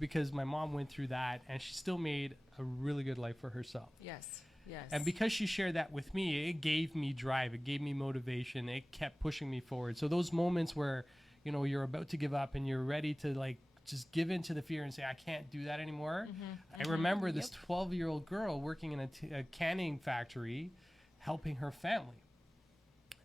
because my mom went through that and she still made a really good life for herself. Yes. Yes. And because she shared that with me, it gave me drive. It gave me motivation. It kept pushing me forward. So those moments where you're about to give up and you're ready to just give in to the fear and say, I can't do that anymore. I remember this 12-year-old girl working in a canning factory, helping her family.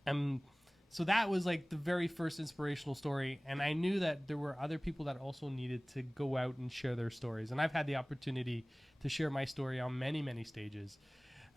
And so that was like the very first inspirational story. And I knew that there were other people that also needed to go out and share their stories. And I've had the opportunity to share my story on many, many stages.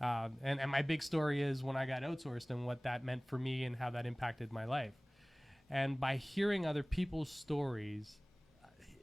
And my big story is when I got outsourced and what that meant for me and how that impacted my life. And by hearing other people's stories,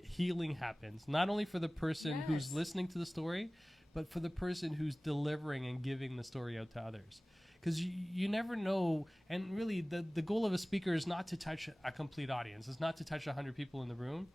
healing happens, not only for the person who's listening to the story, but for the person who's delivering and giving the story out to others. Because you never know. And really, the goal of a speaker is not to touch a complete audience. It's not to touch 100 people in the room.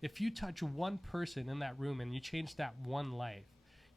If you touch one person in that room and you change that one life,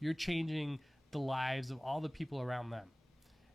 you're changing the lives of all the people around them.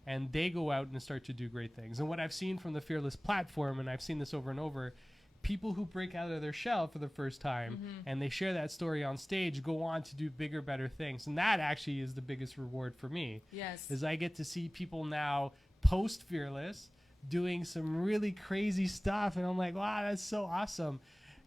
And they go out and start to do great things. And what I've seen from the Fearless platform, and I've seen this over and over, people who break out of their shell for the first time and they share that story on stage go on to do bigger, better things. And that actually is the biggest reward for me. Yes. Is I get to see people now post Fearless doing some really crazy stuff. And I'm like, wow, that's so awesome.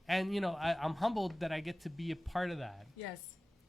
And, I'm humbled that I get to be a part of that. Yes.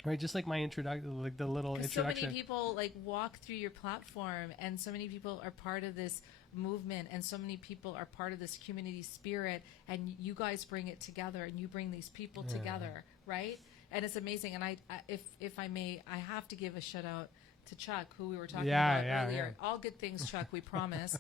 Right, just like my introduction, like the little introduction. So many people walk through your platform, and so many people are part of this movement, and so many people are part of this community spirit, and you guys bring it together, and you bring these people together, right? And it's amazing. And I if I may, I have to give a shout out to Chuck, who we were talking about earlier. All good things, Chuck. We promise.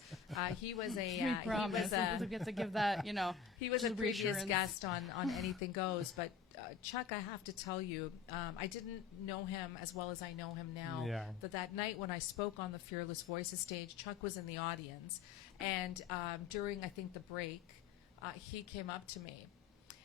He was a. We promise. We get to give that. He was a previous guest on Anything Goes, but. Chuck, I have to tell you, I didn't know him as well as I know him now. Yeah. But that night when I spoke on the Fearless Voices stage, Chuck was in the audience. And during, I think, the break, he came up to me.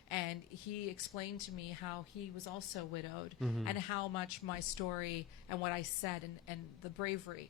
And he explained to me how he was also widowed and how much my story and what I said and the bravery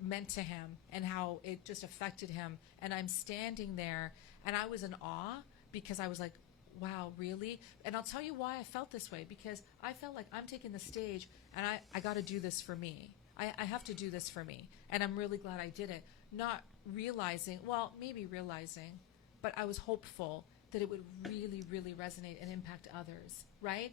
meant to him and how it just affected him. And I'm standing there, and I was in awe because I was like, wow, really? And I'll tell you why I felt this way, because I felt like I'm taking the stage and I got to do this for me. I have to do this for me. And I'm really glad I did it. Not realizing, well, maybe realizing, but I was hopeful that it would really, really resonate and impact others, right?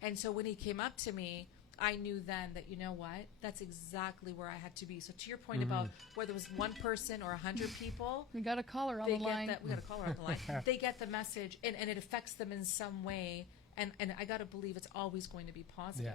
And so when he came up to me, I knew then that, you know what, that's exactly where I had to be. So to your point about whether it was one person or 100 people. We got a caller on the line. We got a caller on the line. They get the message, and it affects them in some way. And I got to believe it's always going to be positive.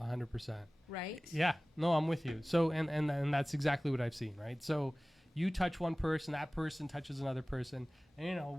Yeah, 100%. Right? Yeah. No, I'm with you. So, and that's exactly what I've seen, right? So, you touch one person, that person touches another person. And, you know,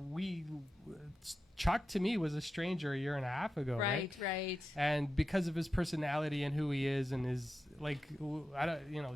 Chuck to me was a stranger a year and a half ago, right? Right. And because of his personality and who he is and his, like,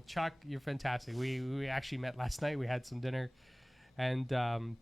Chuck, you're fantastic. We actually met last night. We had some dinner. And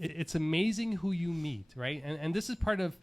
it's amazing who you meet, right? And this is part of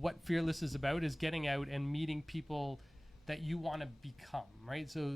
what Fearless is about, is getting out and meeting people that you want to become, right? So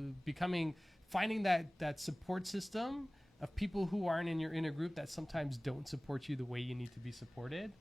finding that support system of people who aren't in your inner group that sometimes don't support you the way you need to be supported.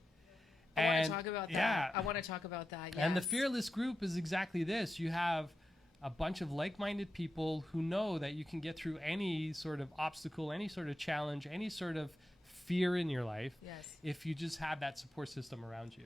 I want to talk about that. I want to talk about that. Yes. And the Fearless group is exactly this. You have a bunch of like-minded people who know that you can get through any sort of obstacle, any sort of challenge, any sort of fear in your life, yes, if you just have that support system around you.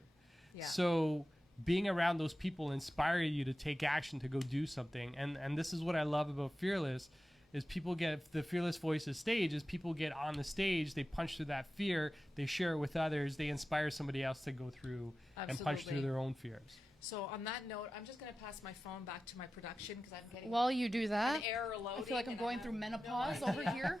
Yeah. So being around those people inspire you to take action, to go do something. And this is what I love about Fearless, is people get the Fearless Voices stage, is people get on the stage, they punch through that fear, they share it with others, they inspire somebody else to go through and punch through their own fears. So on that note, I'm just going to pass my phone back to my production because I'm getting While you do that, an error loading. I feel like I'm going through menopause over here.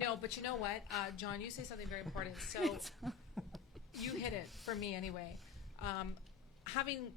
No, but you know what, John, you say something very important. So you hit it for me anyway. Having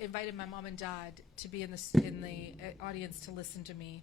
invited my mom and dad to be in the audience to listen to me,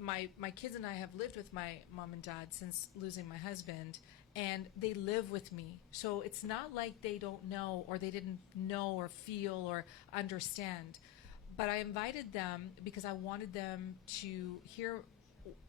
my kids and I have lived with my mom and dad since losing my husband, and they live with me. So it's not like they don't know, or they didn't know or feel or understand. But I invited them because I wanted them to hear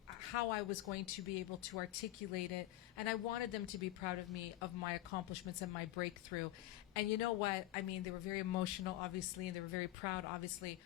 how I was going to be able to articulate it, and I wanted them to be proud of me, of my accomplishments and my breakthrough. And you know what? I mean, they were very emotional, obviously, and they were very proud, obviously.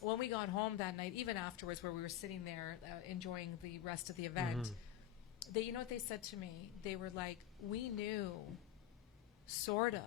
When we got home that night, even afterwards, where we were sitting there enjoying the rest of the event, you know what they said to me? They were like, we knew sort of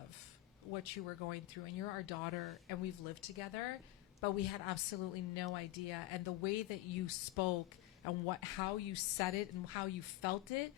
what you were going through, and you're our daughter, and we've lived together, but we had absolutely no idea. And the way that you spoke and how you said it and how you felt it,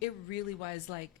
it really was like,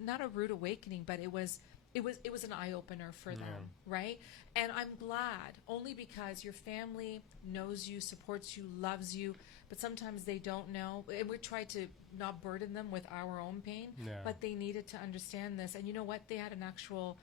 not a rude awakening, but it was an eye-opener for them, right? And I'm glad, only because your family knows you, supports you, loves you, but sometimes they don't know. And we try to not burden them with our own pain, but they needed to understand this. And you know what? They had an actual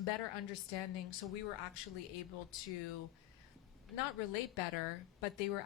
better understanding, so we were actually able to not relate better, but they were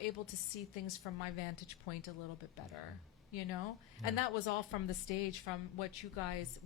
able to see things from my vantage point a little bit better. You know, and that was all from the stage, from what you guys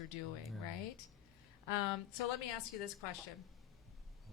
are doing, right? So let me ask you this question.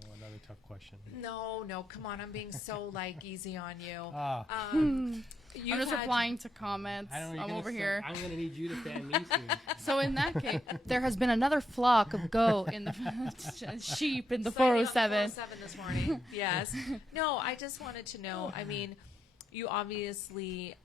Oh, another tough question. No, come on, I'm being so easy on you. I'm just replying to comments. I'm over here. I'm gonna need you to fan me soon. So in that case, there has been another flock of goat in the sheep in the Signing 407. up 407 this morning. Yes. No, I just wanted to know. I mean, you obviously.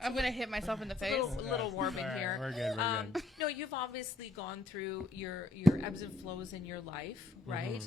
I'm going to hit myself in the face. A little warm in here. We're good. No, you've obviously gone through your ebbs and flows in your life, right?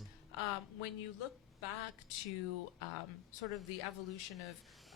When you look back to sort of the evolution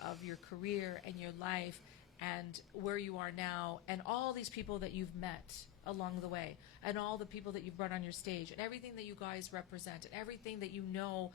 of your career and your life and where you are now, and all these people that you've met along the way, and all the people that you've brought on your stage, and everything that you guys represent, and everything that you know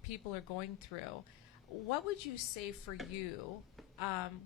people are going through, what would you say for you?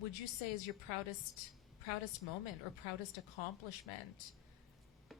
Would you say is your proudest moment or proudest accomplishment?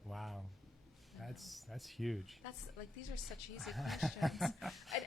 Wow, that's huge. That's like, these are such easy questions.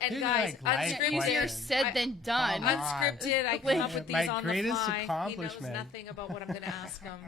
and These are guys, like unscripted. Easier said than done. Come on. Unscripted. I come up with these My on the greatest fly. He knows accomplishment. nothing about what I'm going to ask him.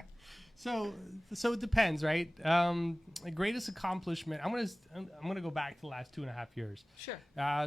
So it depends, right? Greatest accomplishment. I'm gonna go back to the last 2.5 years. Sure.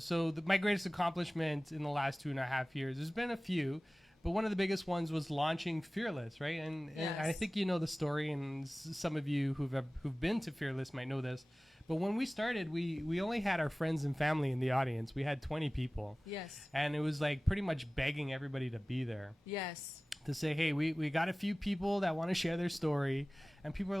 So my greatest accomplishment in the last 2.5 years, there's been a few, but one of the biggest ones was launching Fearless, right? And I think you know the story, and some of you who've been to Fearless might know this. But when we started, we only had our friends and family in the audience. We had 20 people. Yes. And it was like pretty much begging everybody to be there. Yes. To say, hey, we got a few people that want to share their story. And people are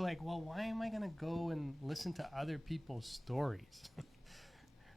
like, well, why am I going to go and listen to other people's stories?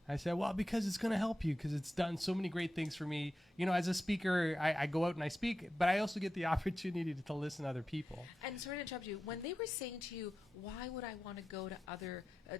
I said, well, because it's going to help you, because it's done so many great things for me. You know, as a speaker, I go out and I speak, but I also get the opportunity to listen to other people. And sorry to interrupt you. When they were saying to you, why would I want to go to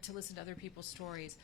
to listen to other people's stories?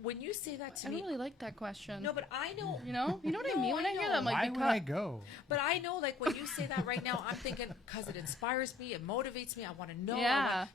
When you say that to I me, really like that question. no, but I know. You know what I No, mean when I I hear know. that. I'm like, Why would I go? But I know, like, when you say that right now, I'm thinking because it inspires me, it motivates me. I want to know, Yeah.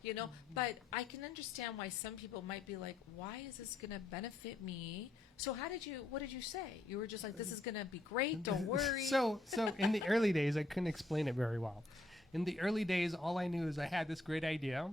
But I can understand why some people might be like, why is this going to benefit me? So what did you say? You were just like, this is going to be great. Don't worry. So in the early days, I couldn't explain it very well. In the early days, all I knew is I had this great idea,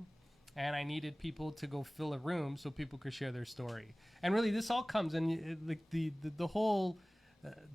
and I needed people to go fill a room so people could share their story. And really, this all comes in like the whole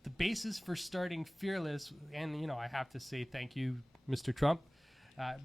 the basis for starting Fearless. And I have to say thank you, Mr. Trump,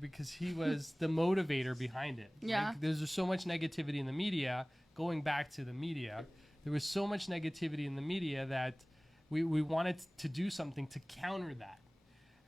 because he was the motivator behind it. Yeah. Like, there's just so much negativity in the media. Going back to the media, there was so much negativity in the media that we wanted to do something to counter that.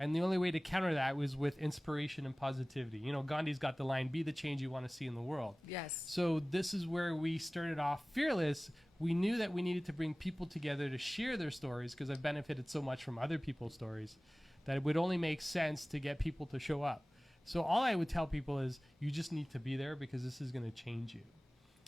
And the only way to counter that was with inspiration and positivity. Gandhi's got the line, be the change you want to see in the world. Yes. So this is where we started off Fearless. We knew that we needed to bring people together to share their stories, because I've benefited so much from other people's stories that it would only make sense to get people to show up. So all I would tell people is, you just need to be there because this is going to change you.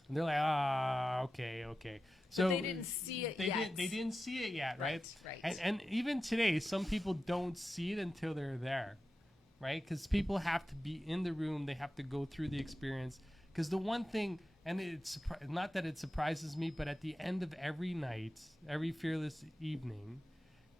And they're like, okay. So But they didn't see it yet. They didn't see it yet, right? Right. And even today, some people don't see it until they're there, right? Because people have to be in the room. They have to go through the experience. Because the one thing, and it's not that it surprises me, but at the end of every night, every Fearless evening,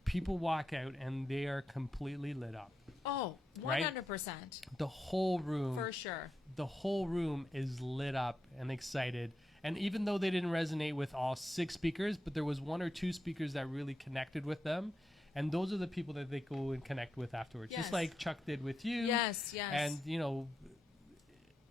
people walk out and they are completely lit up. Oh, 100%. Right? The whole room. For sure. The whole room is lit up and excited. And even though they didn't resonate with all 6 speakers, but there was 1 or 2 speakers that really connected with them. And those are the people that they go and connect with afterwards. Yes. Just like Chuck did with you. Yes. And,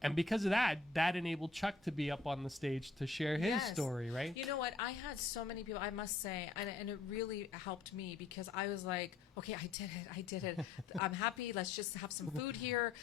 and because of that enabled Chuck to be up on the stage to share his Yes. story, right? You know what? I had so many people, I must say, and it really helped me, because I was like, okay, I did it. I'm happy. Let's just have some food here,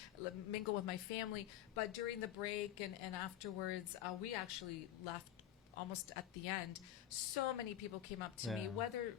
mingle with my family. But during the break and afterwards, we actually left almost at the end. So many people came up to me, Yeah. whether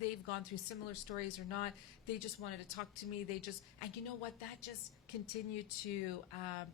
they've gone through similar stories or not. They just wanted to talk to me. And you know what? That just continued to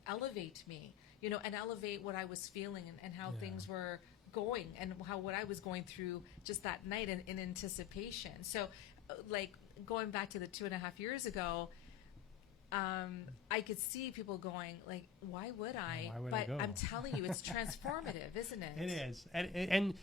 elevate me, and elevate what I was feeling and how Yeah. things were going, and what I was going through just that night in anticipation. So, like, going back to the 2.5 years ago, I could see people going like, why would I? Why would but I go? I'm telling you, it's transformative, isn't it? It is. And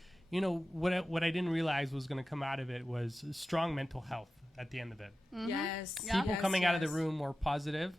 what I didn't realize was going to come out of it was strong mental health at the end of it. Yes. Yeah. People yes, coming out of the yes. room more positive,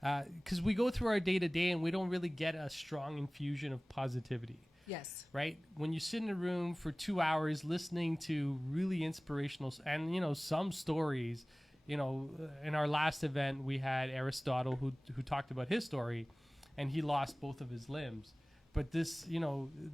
because we go through our day-to-day and we don't really get a strong infusion of positivity, Yes. right? When you sit in a room for 2 hours listening to really inspirational and some stories, in our last event we had Aristotle who talked about his story, and he lost both of his limbs. But this,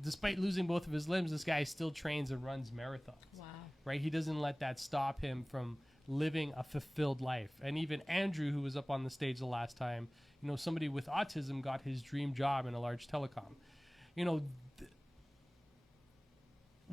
despite losing both of his limbs, this guy still trains and runs marathons. Wow. Right? He doesn't let that stop him from living a fulfilled life. And even Andrew, who was up on the stage the last time, somebody with autism got his dream job in a large telecom.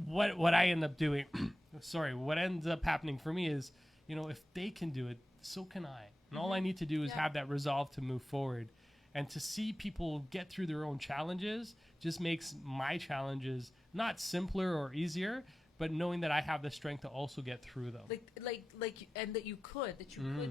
What I end up doing, what ends up happening for me is, if they can do it, so can I. And all I need to do is Yeah. have that resolve to move forward. And to see people get through their own challenges just makes my challenges not simpler or easier, but knowing that I have the strength to also get through them. And that you could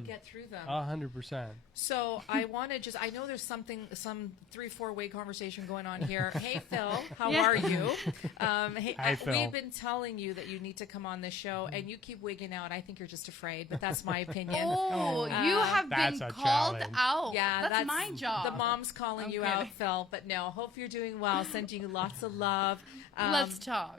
get through them. 100%. So I want to I know there's some 3-4 way conversation going on here. Hey, Phil, how Yeah. are you? Hey, Hi, Phil. we've been telling you that you need to come on this show, and you keep wigging out. I think you're just afraid, but that's my opinion. Oh, you have That's been a called challenge. out. Yeah, that's my job. The mom's calling I'm you kidding. out, Phil. But no, hope you're doing well. Sending you lots of love. Let's talk.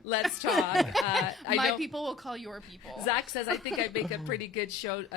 Let's talk. I My know people will call your people. Zach says I think I'd make a pretty good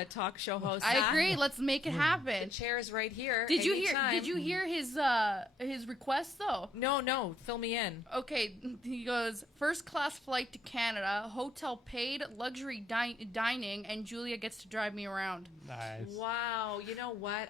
talk show host. I Zach, agree. Let's make it The happen. chair's right here. Did you anytime. hear his request though? No. Fill me in. Okay, he goes first class flight to Canada, hotel paid, luxury dining, and Julia gets to drive me around. Nice. Wow. You know what?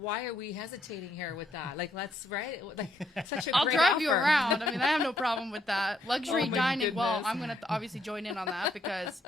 Why are we hesitating here with that? Like, let's Like, such a I'll great drive you offer. around. I mean, I have no problem with that. Luxury Oh my dining. Well, goodness. obviously join in on that because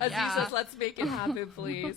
As yeah. he says, let's make it happen, please.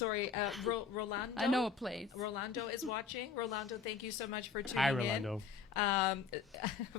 Rolando. I know a place. Rolando is watching. Rolando, thank you so much for tuning Hi, in. Rolando.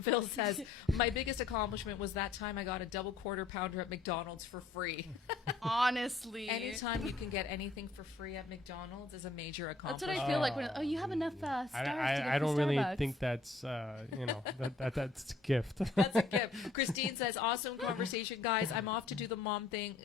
Phil says, my biggest accomplishment was that time I got a double quarter pounder at McDonald's for free. Honestly. Anytime you can get anything for free at McDonald's is a major That's accomplishment. what I feel like when, you have enough stars to get I don't free really Starbucks. think that's that's a gift. That's a gift. Christine says, awesome conversation, guys. I'm off to do the mom thing.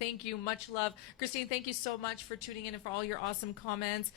Thank you. Much love. Christine, thank you so much for tuning in and for all your awesome comments.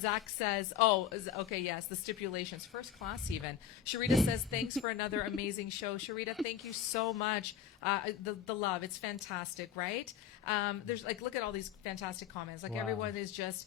Zach says, okay, yes, the stipulations. First class even. Sharita says, thanks for another amazing show. Sharita, thank you so much. The love. It's fantastic, right? There's like, look at all these fantastic comments. Like Wow. everyone is just,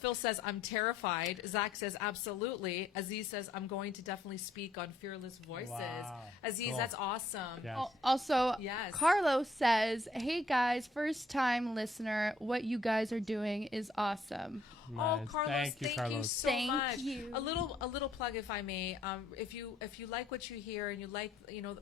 Phil says, I'm terrified. Zach says, absolutely. Aziz says, I'm going to definitely speak on Fearless Voices. Wow. Aziz, Cool. that's awesome. Yes. Also, Yes. Carlos says, hey guys, first time listener, what you guys are doing is awesome. Oh, Nice. Carlos, Thank you, thank you Carlos. so Thank much. you. A little plug, if I may. If you like what you hear and you like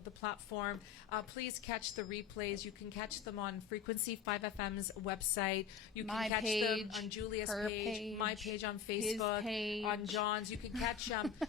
the platform, please catch the replays. You can catch them on Frequency 5FM's website. You can My catch page, them on Julia's her page, my page on his Facebook, page. on John's. You can catch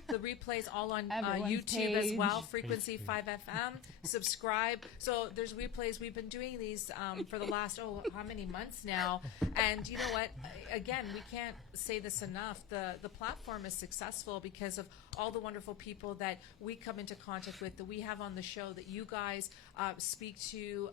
the replays all on Everyone's YouTube as well. page. Frequency 5FM. Subscribe. So there's replays. We've been doing these for the last how many months now? And you know what? Again, we can't say this enough. The platform is successful because of all the wonderful people that we come into contact with, that we have on the show, that you guys speak to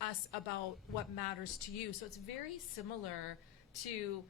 us about what matters to you. So it's very similar to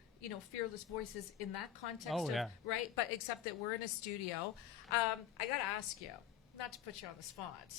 Fearless Voices in that context. Oh, yeah. Right? But except that we're in a studio. I got to ask you, not to put you on the spot.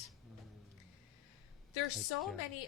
There's so Okay. many.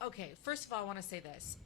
Okay, first of all, I want to say this.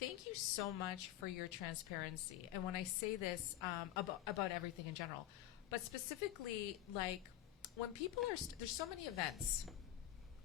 Thank you so much for your transparency. And when I say this about everything in general, but specifically, like when people are, there's so many events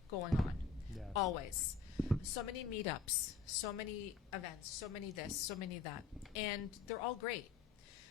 going on, Yes. always. So many meetups, so many events, so many this, so many that. And they're all great.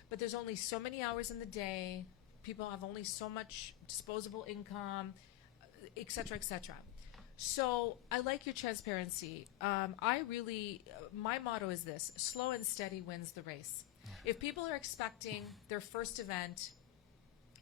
But there's only so many hours in the day. People have only so much disposable income, et cetera, et cetera. So I like your transparency. My motto is this: slow and steady wins the race. If people are expecting their first event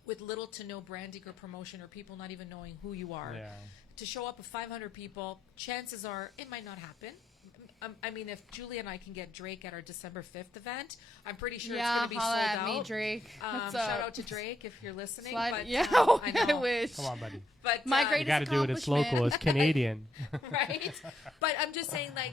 with little to no branding or promotion, or people not even knowing who you are, Yeah. to show up with 500 people, chances are it might not happen. I mean, if Julie and I can get Drake at our December 5th event, I'm pretty sure it's going to be sold holla at out. me, Drake. What's Shout up? out to Drake if you're listening. Slide- But, yeah, I I know. wish. Come on, buddy. But, My You greatest got to do it. It's local. It's Canadian. right? But I'm just saying, like,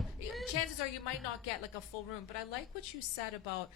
chances are you might not get like a full room. But I like what you said about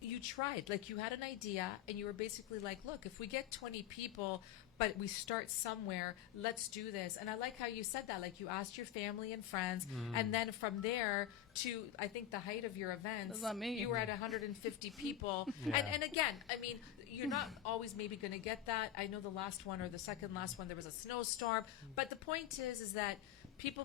you tried. Like, you had an idea, and you were basically like, look, if we get 20 people, but we start somewhere, let's do this. And I like how you said that. Like, you asked your family and friends, and then from there to, I think, the height of your events, That's not me. you were at 150 people. Yeah. And again, I mean, you're not always maybe going to get that. I know the last one or the second last one, there was a snowstorm. But the point is that people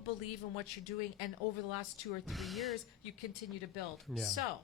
believe in what you're doing, and over the last 2 or 3 years, you continue to build. Yeah. So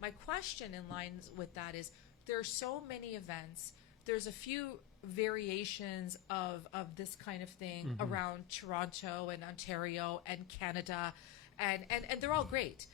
my question in line with that is, there are so many events. There's a few variations of this kind of thing around Toronto and Ontario and Canada, and they're all great.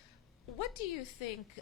What do you think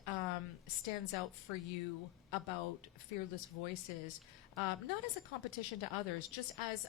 stands out for you about Fearless Voices, not as a competition to others, just as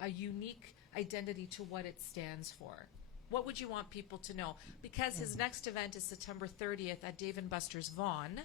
a unique identity to what it stands for? What would you want people to know? Because his next event is September 30th at Dave & Buster's Vaughan,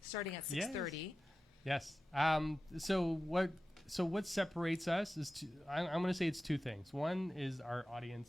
starting at 6:30. Yes. So what separates us is I'm going to say it's two things. One is our audience.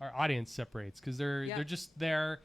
Our audience separates because they're just there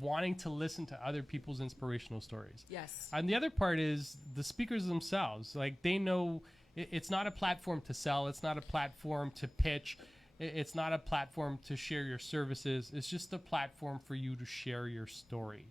wanting to listen to other people's inspirational stories. Yes. And the other part is the speakers themselves. Like, they know it's not a platform to sell. It's not a platform to pitch. It's not a platform to share your services. It's just a platform for you to share your story.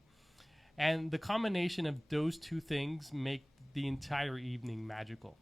And the combination of those two things make the entire evening magical.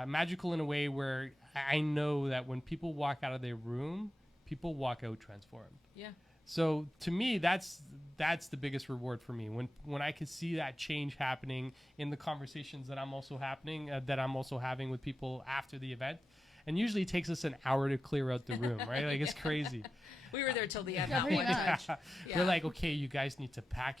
Magical in a way where I know that when people walk out of their room, people walk out transformed. Yeah. So to me, that's the biggest reward for me when I could see that change happening in the conversations that I'm also having with people after the event. And usually it takes us an hour to clear out the room, right? Like, it's crazy. We were there till the end. Yeah, That pretty one. much. Yeah. We're like, okay, you guys need to pack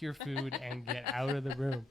your food and get out of the room.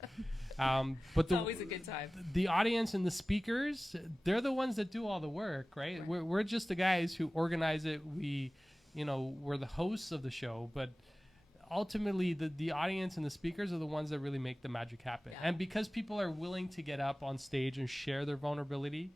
But It's always a good time. the audience and the speakers, they're the ones that do all the work, right? Right. We're just the guys who organize it. We're the hosts of the show, but ultimately the audience and the speakers are the ones that really make the magic happen. Yeah. And because people are willing to get up on stage and share their vulnerability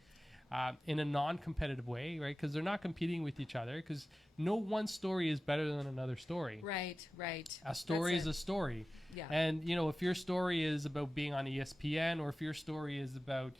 in a non-competitive way, right? Because they're not competing with each other, because no one story is better than another story. Right. A story That's is it. a story. Yeah. And, if your story is about being on ESPN, or if your story is about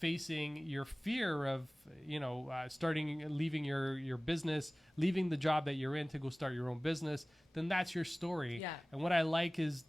facing your fear of, leaving your business, leaving the job that you're in to go start your own business, then that's your story. Yeah. And what I like is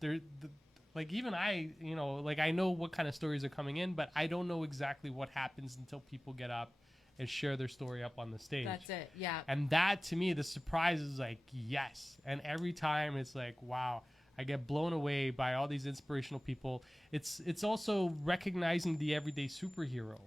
even I, I know what kind of stories are coming in, but I don't know exactly what happens until people get up and share their story up on the stage. That's it. Yeah. And that, to me, the surprise is like, yes. And every time it's like, wow, I get blown away by all these inspirational people. It's also recognizing the everyday superhero,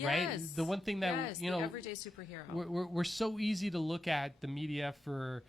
right? Yes. The one thing that, the everyday superhero. we're so easy to look at the media for,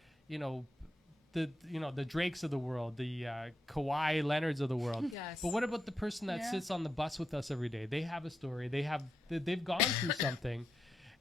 the Drakes of the world, the Kawhi Leonards of the world. Yes. But what about the person that Yeah. sits on the bus with us every day? They have a story. They've gone through something,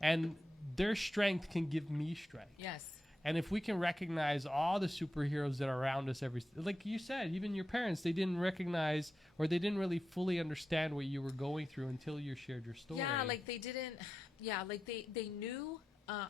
and their strength can give me strength. Yes. And if we can recognize all the superheroes that are around us like you said, even your parents, they didn't recognize, or they didn't really fully understand what you were going through until you shared your story. Yeah, like they didn't. Yeah, like they knew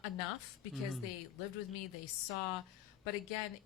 enough because they lived with me. They saw, but again,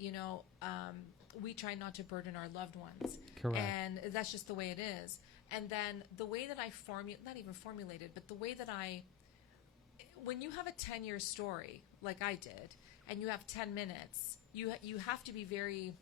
we try not to burden our loved ones. Correct. And that's just the way it is. And then the way that I not even formulated, but the way that when you have a 10-year story like I did, and you have 10 minutes, you have to be very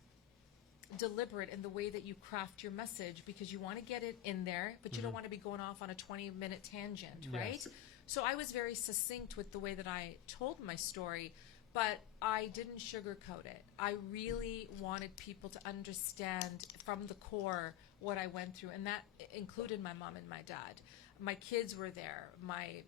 deliberate in the way that you craft your message, because you want to get it in there, but you don't want to be going off on a 20-minute tangent, right? Yes. So I was very succinct with the way that I told my story, but I didn't sugarcoat it. I really wanted people to understand from the core what I went through, and that included my mom and my dad. My kids were there. My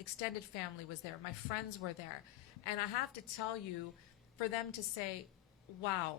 extended family was there. My friends were there. And I have to tell you, for them to say, wow,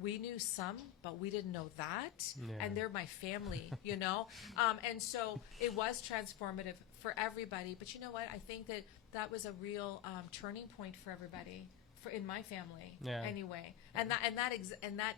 we knew some, but we didn't know that. Yeah. And they're my family, And so it was transformative for everybody. But you know what? I think that was a real turning point for everybody, in my family, Yeah. anyway. And that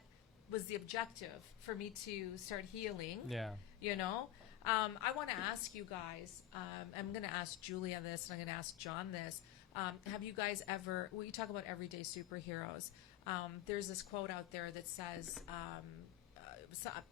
was the objective, for me to start healing. Yeah. I want to ask you guys, I'm going to ask Julia this, and I'm going to ask John this. Have you guys ever, you talk about everyday superheroes. There's this quote out there that says,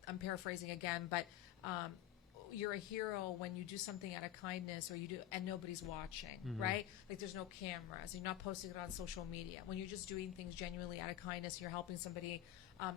I'm paraphrasing again, but you're a hero when you do something out of kindness, or you do, and nobody's watching, right? Like, there's no cameras, you're not posting it on social media. When you're just doing things genuinely out of kindness, you're helping somebody,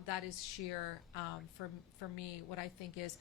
that is sheer, for me, what I think is,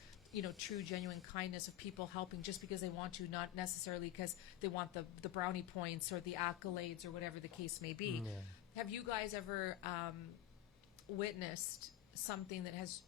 true, genuine kindness of people helping just because they want to, not necessarily because they want the brownie points or the accolades or whatever the case may be. Yeah. Have you guys ever witnessed something that has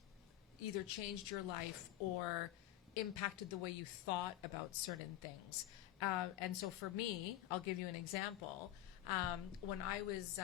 either changed your life or impacted the way you thought about certain things? And so for me, I'll give you an example. When I was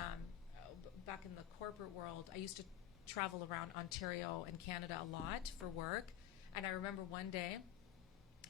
back in the corporate world, I used to travel around Ontario and Canada a lot for work. And I remember one day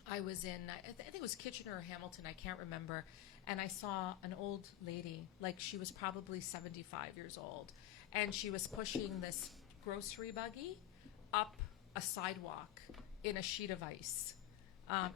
I was in, I think it was Kitchener or Hamilton, I can't remember. And I saw an old lady, like she was probably 75 years old. And she was pushing this grocery buggy up a sidewalk in a sheet of ice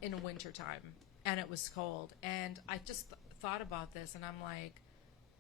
in the wintertime. And it was cold. And I just thought about this, and I'm like,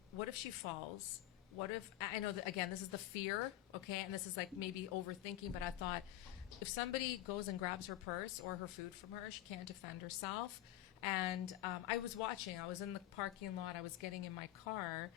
what if she falls? What if, I know that, again, this is the fear, okay? And this is like maybe overthinking, but I thought, if somebody goes and grabs her purse or her food from her, she can't defend herself. And I was watching. I was in the parking lot. I was getting in my car.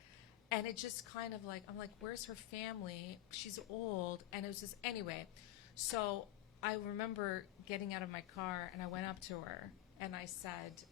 And it just kind of like, I'm like, where's her family? She's old. And it was just, anyway. So I remember getting out of my car, and I went up to her. And I said,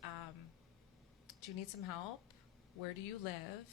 do you need some help? Where do you live?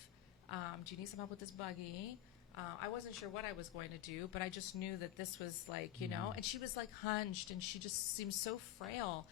Do you need some help with this buggy? I wasn't sure what I was going to do, but I just knew that this was like, you know, and she was like hunched and she just seemed so frail.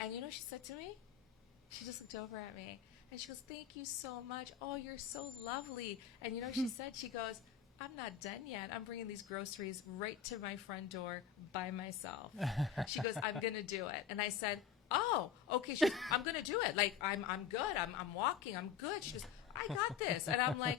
And you know what she said to me? She just looked over at me and she goes, "Thank you so much. Oh, you're so lovely." And you know what she said? She goes, "I'm not done yet. I'm bringing these groceries right to my front door by myself." She goes, "I'm going to do it." And I said, "Oh, okay." She goes, "I'm going to do it. Like, I'm good. I'm walking. I'm good." She goes, "I got this." And I'm like,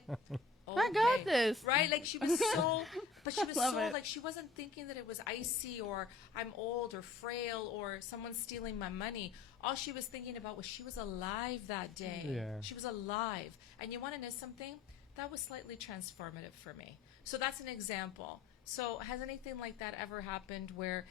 okay. I got this. Right? Like, she was so, but she was Love so, it. like, she wasn't thinking that it was icy or I'm old or frail or someone's stealing my money. All she was thinking about was she was alive that day. Yeah. She was alive. And you want to know something? That was slightly transformative for me. So that's an example. So has anything like that ever happened where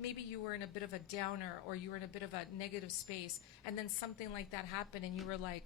maybe you were in a bit of a downer or you were in a bit of a negative space and then something like that happened and you were like,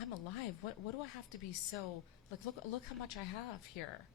"I'm alive. What do I have to be so, like, look how much I have here."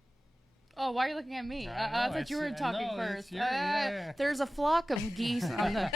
Oh, why are you looking at me? I thought you were it's- talking no, it's first. yeah. There's a flock of geese on the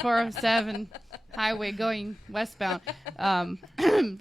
407 highway going westbound.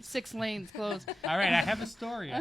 6 lanes closed. All right, I have a story.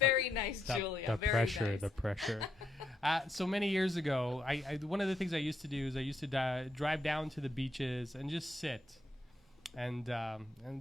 Very nice, Julia. The Very pressure, nice. the pressure. So many years ago, I one of the things I used to do is I used to drive down to the beaches and just sit. And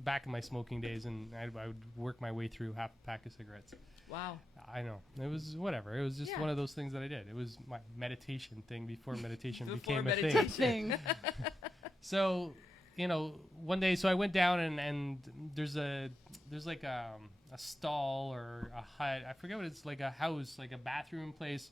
back in my smoking days, and I would work my way through half a pack of cigarettes. Wow. I know. It was whatever. It was just Yeah. one of those things that I did. It was my meditation thing before meditation Before became a thing. meditation. Thing. So, you know, one day, so I went down and there's like a stall or a hut. I forget what it's like, a house, like a bathroom place,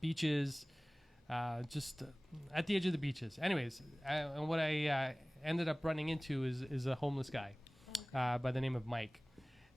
beaches, just at the edge of the beaches. Anyways, and what I ended up running into is a homeless guy by the name of Mike.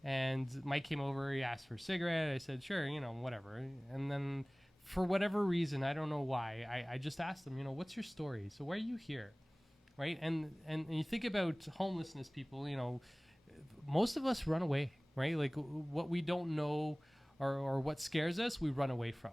And Mike came over, he asked for a cigarette. I said, sure, you know, whatever. And then for whatever reason, I don't know why, I just asked him, you know, what's your story? So why are you here? Right? And you think about homelessness people, you know, most of us run away, right? Like what we don't know or what scares us, we run away from.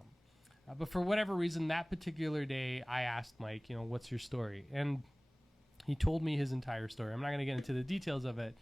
But for whatever reason, that particular day, I asked Mike, you know, what's your story? And he told me his entire story. I'm not going to get into the details of it,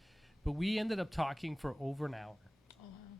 but we ended up talking for over an hour. Oh, wow.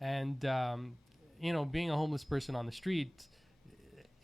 And, you know, being a homeless person on the street,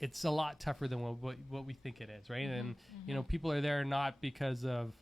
it's a lot tougher than what we think it is, right? And, you know, people are there not because of,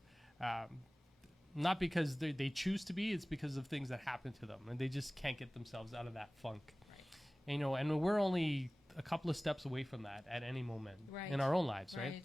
not because they choose to be, it's because of things that happen to them. And they just can't get themselves out of that funk. Right. And, you know, and we're only a couple of steps away from that at any moment Right. in our own lives, right?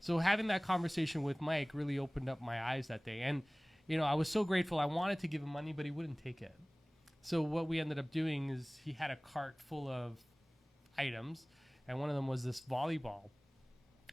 So having that conversation with Mike really opened up my eyes that day. And, you know, I was so grateful. I wanted to give him money, but he wouldn't take it. So what we ended up doing is he had a cart full of items, and one of them was this volleyball.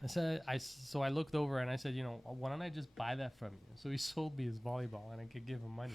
So I looked over and I said, you know, why don't I just buy that from you? So he sold me his volleyball, and I could give him money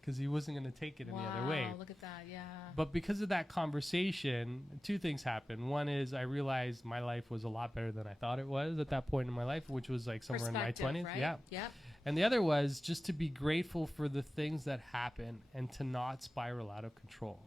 because he wasn't going to take it any other way. Wow, look at that, yeah. But because of that conversation, two things happened. One is I realized my life was a lot better than I thought it was at that point in my life, which was like somewhere in my 20s. Right? Yeah. Yep. And the other was just to be grateful for the things that happen and to not spiral out of control,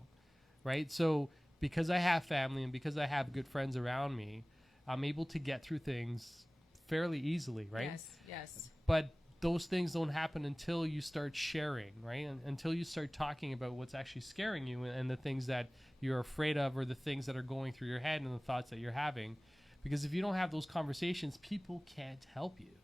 right? So because I have family and because I have good friends around me, I'm able to get through things fairly easily, right? Yes, yes. But those things don't happen until you start sharing, right? And until you start talking about what's actually scaring you and the things that you're afraid of or the things that are going through your head and the thoughts that you're having. Because if you don't have those conversations, people can't help you.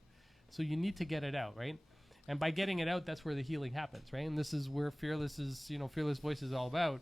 So you need to get it out, right? And by getting it out, that's where the healing happens, right? And this is where Fearless Voice is all about,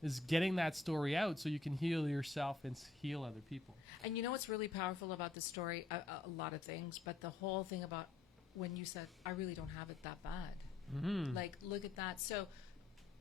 is getting that story out so you can heal yourself and heal other people. And you know what's really powerful about this story? A lot of things, but the whole thing about when you said, I really don't have it that bad. Mm-hmm. Like, look at that. So,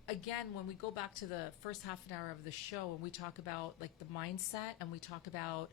again, when we go back to the first half an hour of the show and we talk about, like, the mindset and we talk about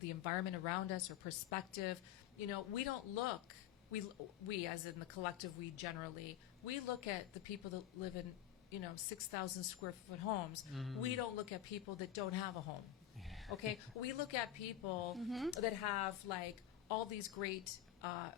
the environment around us or perspective, you know, we don't look, we as in the collective, we generally, we look at the people that live in, you know, 6,000 square foot homes. Mm-hmm. We don't look at people that don't have a home. Okay? We look at people that have, like, all these great,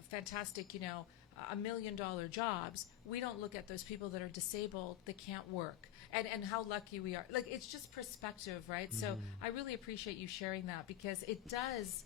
fantastic, you know, $1 million jobs. We don't look at those people that are disabled, that can't work, and how lucky we are. Like, it's just perspective, right? So I really appreciate you sharing that, because it does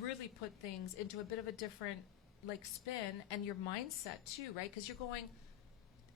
really put things into a bit of a different, like, spin, and your mindset too, right? Because you're going,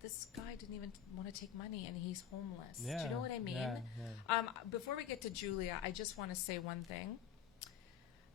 this guy didn't even want to take money and he's homeless. Do Yeah, you know what I mean? yeah. Before we get to Julia, I just want to say one thing.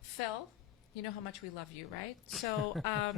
Phil, you know how much we love you, right? So I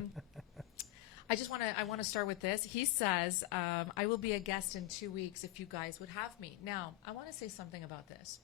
want to start with this. He says, I will be a guest in 2 weeks if you guys would have me. Now, I want to say something about this.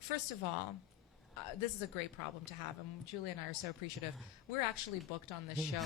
First of all, this is a great problem to have, and Julia and I are so appreciative. We're actually booked on this show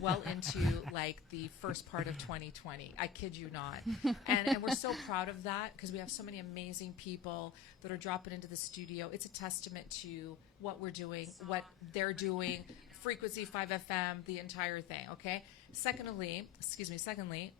well into like the first part of 2020. I kid you not. And we're so proud of that because we have so many amazing people that are dropping into the studio. It's a testament to what we're doing, what they're doing, Frequency 5 FM, the entire thing, okay? Secondly,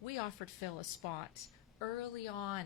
we offered Phil a spot early on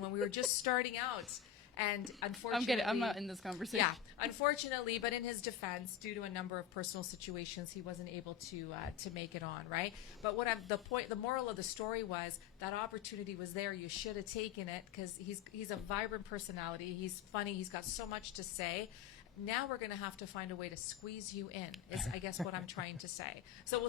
when we were just starting out. And unfortunately, I'm not in this conversation. Yeah, unfortunately, but in his defense, due to a number of personal situations, he wasn't able to make it on, right? But the moral of the story was that opportunity was there. You should have taken it because he's a vibrant personality. He's funny. He's got so much to say. Now we're going to have to find a way to squeeze you in, is I guess what I'm trying to say. So we'll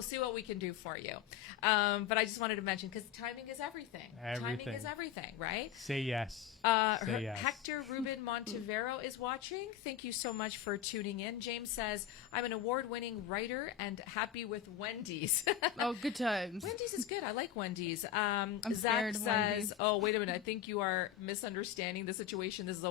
see what we can do for you. But I just wanted to mention, because timing is everything. Timing is everything, right? Say yes. Say yes. Hector Ruben Montevero is watching. Thank you so much for tuning in. James says, I'm an award-winning writer and happy with Wendy's. Oh, good times. Wendy's is good. I like Wendy's. I'm Zach scared of Wendy's. says, oh, wait a minute. I think you are misunderstanding the situation. This is a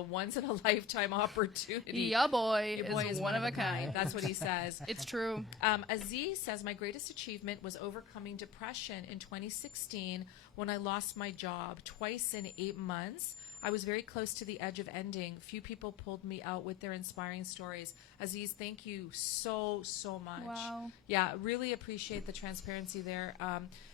once-in-a-lifetime opportunity. Yeah, boy. Your boy is one of a kind. That's what he says. It's true. Aziz says, my greatest achievement was overcoming depression in 2016 when I lost my job twice in 8 months. I was very close to the edge of ending. Few people pulled me out with their inspiring stories. Aziz, thank you so much. Wow. Yeah, really appreciate the transparency there.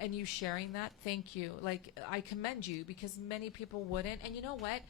And you sharing that. Thank you. Like, I commend you because many people wouldn't. And you know what?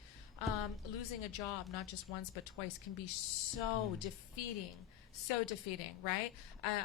Losing a job, not just once but twice, can be so defeating. So defeating, right?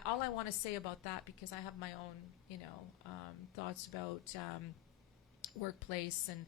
All I want to say about that, because I have my own, thoughts about workplace and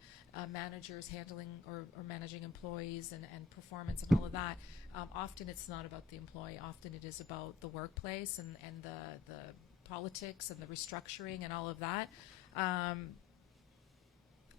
managers handling or managing employees and performance and all of that. Often it's not about the employee. Often it is about the workplace and the politics and the restructuring and all of that.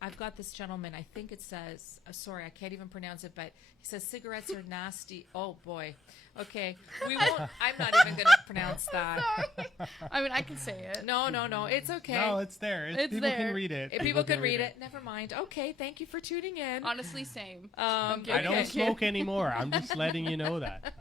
I've got this gentleman, I think it says, sorry, I can't even pronounce it, but he says cigarettes are nasty. Oh, boy. Okay. We won't, I'm not even going to pronounce that. Sorry. I mean, I can say it. No. It's okay. No, it's there. It's people there. can read it. People can read it. Never mind. Okay, thank you for tuning in. Honestly, same. I don't smoke anymore. I'm just letting you know that.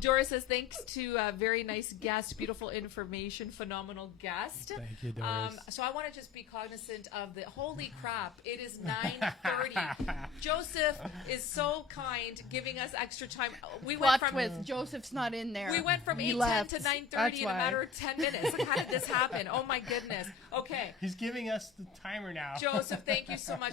Doris says, thanks to a very nice guest, beautiful information, phenomenal guest. Thank you, Doris. So I want to just be cognizant of the, holy crap, it is 9:30. Joseph is so kind, giving us extra time. We Plot went from twist. Joseph's not in there. we went from He 8:10 left. to 9:30 That's in a why. matter of 10 minutes. Like, how did this happen? Oh my goodness. Okay. He's giving us the timer now. Joseph, thank you so much.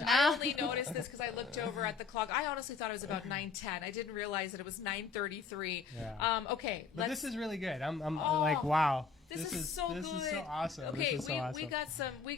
I only noticed this because I looked over at the clock. I honestly thought it was about 9:10. I didn't realize that it was 9:33. Yeah. Okay, But let's. this is really good. I'm Oh, like, wow. This is so good. This is so awesome. Okay, this is so awesome. we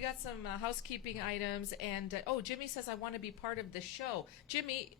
got some housekeeping items, and Jimmy says I want to be part of the show. Jimmy,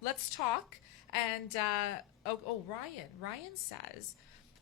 let's talk. And Ryan says,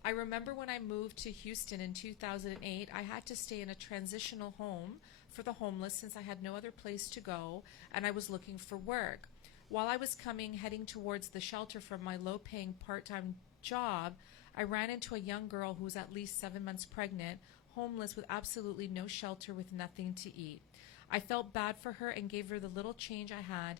I remember when I moved to Houston in 2008, I had to stay in a transitional home for the homeless since I had no other place to go, and I was looking for work. While I was heading towards the shelter from my low-paying part-time job, I ran into a young girl who was at least 7 months pregnant, homeless with absolutely no shelter, with nothing to eat. I felt bad for her and gave her the little change I had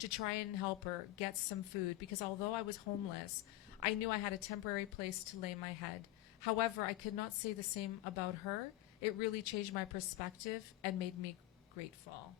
to try and help her get some food, because although I was homeless, I knew I had a temporary place to lay my head. However, I could not say the same about her. It really changed my perspective and made me grateful.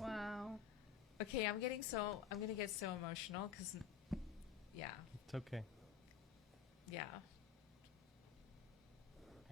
Wow. Okay, I'm going to get so emotional because, yeah. It's okay. Yeah.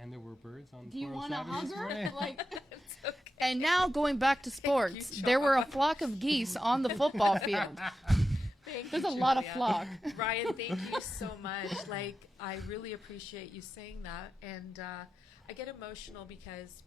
And there were birds on Do you want 407 to hug this her? morning. Like, It's okay. and now going back to sports, you, there were a John. flock of geese on the football field. Thank There's you, a lot of Julia. flock. Ryan, thank you so much. Like, I really appreciate you saying that. And I get emotional because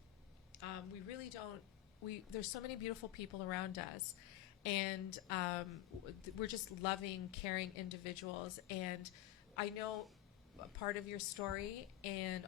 we really don't, there's so many beautiful people around us. And we're just loving, caring individuals. And I know a part of your story and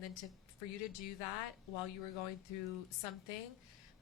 then to for you to do that while you were going through something,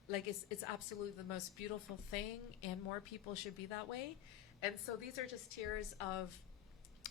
like it's absolutely the most beautiful thing, and more people should be that way. And so these are just tears of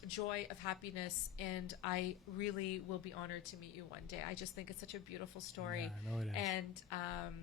joy, of happiness, and I really will be honored to meet you one day. I just think it's such a beautiful story. Yeah, I know it is. And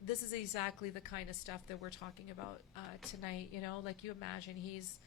this is exactly the kind of stuff that we're talking about tonight. You know, like, you imagine he's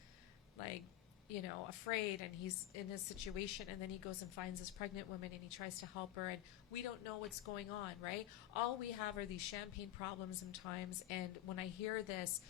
like, you know, afraid, and he's in this situation, and then he goes and finds this pregnant woman, and he tries to help her, and we don't know what's going on, right? All we have are these champagne problems sometimes, and when I hear this,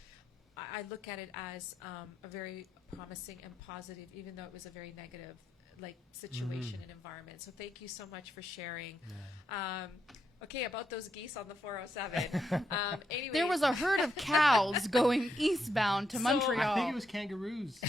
I look at it as a very promising and positive, even though it was a very negative, like, situation and environment. So thank you so much for sharing. Okay, about those geese on the 407. Anyway, There was a herd of cows going eastbound to So- Montreal. I think it was kangaroos.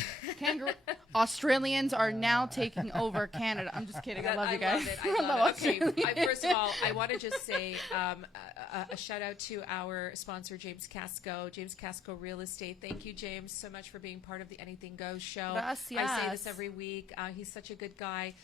Australians are now taking over Canada. I'm just kidding. I love you guys. Love it. I love it. Okay, first of all, I want to just say a shout out to our sponsor, James Casco, James Casco Real Estate. Thank you, James, so much for being part of the Anything Goes show. Gracias. I say this every week. He's such a good guy.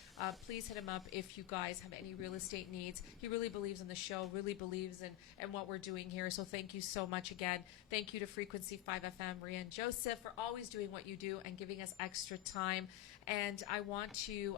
Please hit him up if you guys have any real estate needs. He really believes in the show, really believes in what we're doing here. So thank you so much again. Thank you to Frequency 5 FM, Maria and Joseph, for always doing what you do and giving us extra time. And I want to,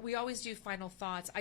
we always do final thoughts.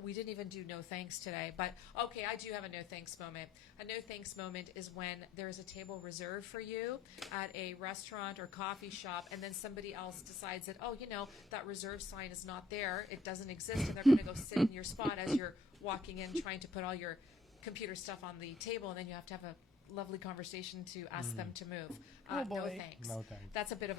We didn't even do no thanks today, but okay, I do have a no thanks moment. A no thanks moment is when there's a table reserved for you at a restaurant or coffee shop, and then somebody else decides that, oh, you know, that reserve sign is not there, it doesn't exist, and they're going to go sit in your spot as you're walking in trying to put all your computer stuff on the table, and then you have to have a lovely conversation to ask them to move. Oh, boy. No thanks. No thanks. That's a bit of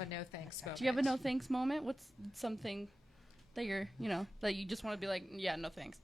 a no thanks moment. Do you have a no thanks moment? What's something that you're, you know, that you just want to be like, yeah, no thanks?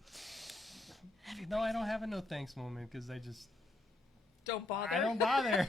No, I don't have a no thanks moment because I Don't bother. I don't bother.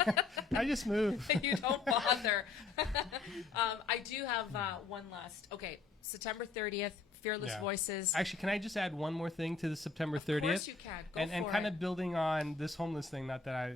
I just move. You don't bother. I do have one last. Okay, September 30th, Fearless Yeah. Voices. Actually, can I just add one more thing to the September 30th? Of course you can. Go and for kind it. of building on this homeless thing, not that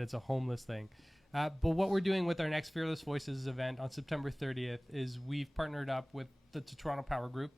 it's a homeless thing, but what we're doing with our next Fearless Voices event on September 30th is we've partnered up with the Toronto Power Group,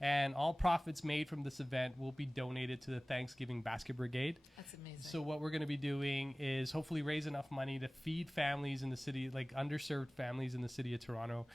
and all profits made from this event will be donated to the Thanksgiving Basket Brigade. That's amazing. So what we're going to be doing is hopefully raise enough money to feed families in the city, like underserved families in the city of Toronto.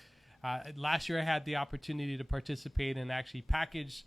Last year I had the opportunity to participate and actually package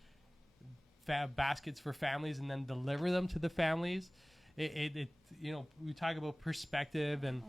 baskets for families and then deliver them to the families. It you know, we talk about perspective, and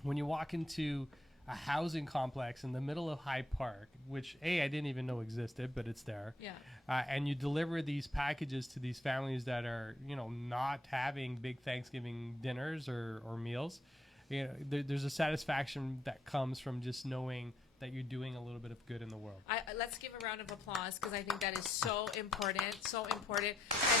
when you walk into a housing complex in the middle of Hyde Park, which I didn't even know existed, but it's there. Yeah. And you deliver these packages to these families that are, you know, not having big Thanksgiving dinners or meals. You know, there's a satisfaction that comes from just knowing that you're doing a little bit of good in the world. Let's give a round of applause, because I think that is so important, so important. And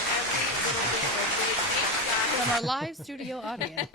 every little bit of big makes that From our live studio audience.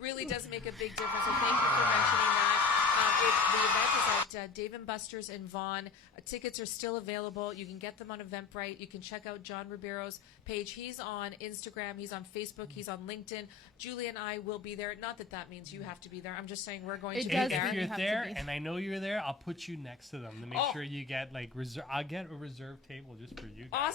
really does make a big difference. So thank you for mentioning that. The event is at Dave & Buster's in Vaughan. Tickets are still available. You can get them on Eventbrite. You can check out John Ribeiro's page. He's on Instagram. He's on Facebook. He's on LinkedIn. Julie and I will be there. Not that that means you have to be there. I'm just saying we're going It to does be there. If You you're have to there, be. and I know you're there, I'll put you next to them to make Oh. sure you get like I'll get a reserved table just for you guys.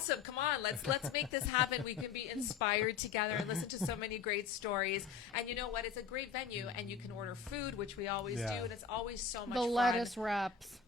Awesome. Come on. Let's make this happen. We can be inspired together and listen to so many great stories. And you know what? It's a great venue, and you can order food, which we always Yeah. do, and it's always so much The fun. lettuce wraps.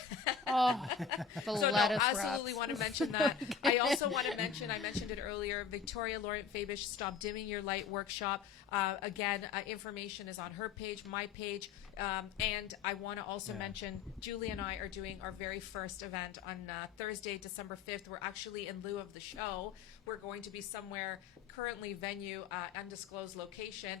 Oh, the So no, lettuce absolutely wraps. want to mention that. I also want to mention, I mentioned it earlier, Victoria Laurent Fabish, Stop Dimming Your Light workshop. Again, information is on her page, my page. And I want to also mention, Julie and I are doing our very first event on Thursday, December 5th. We're actually, in lieu of the show, we're going to be somewhere, currently venue, undisclosed location,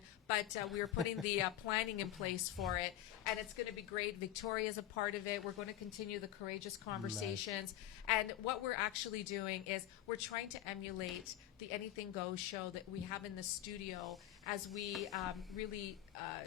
but we are putting the planning in place for it, and it's going to be great. Victoria's a part of it. We're going to continue the courageous conversations, and what we're actually doing is we're trying to emulate the Anything Goes show that we have in the studio, as we really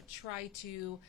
try to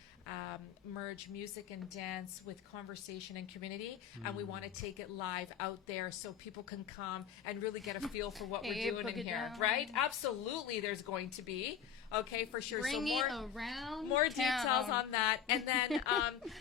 merge music and dance with conversation and community, and we want to take it live out there so people can come and really get a feel for what Hey, we're doing book in it here, down. right? Absolutely, there's going to be, okay, for sure. Bring so it around more town. details on that. And then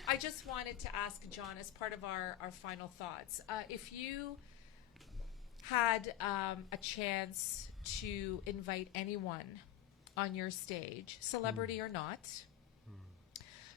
I just wanted to ask John, as part of our final thoughts, if you had a chance to invite anyone on your stage, celebrity or not,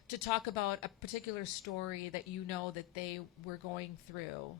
to talk about a particular story that you know that they were going through,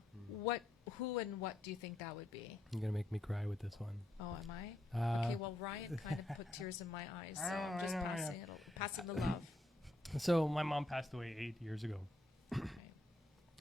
who and what do you think that would be? You're gonna make me cry with this one. Oh, am I? Okay, well, Ryan kind of put tears in my eyes, so I'm just passing the love. So my mom passed away 8 years ago.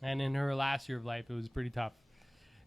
And in her last year of life, it was pretty tough.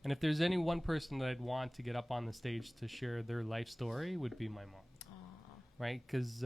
And if there's any one person that I'd want to get up on the stage to share their life story, it would be my mom. Aw. Right? Because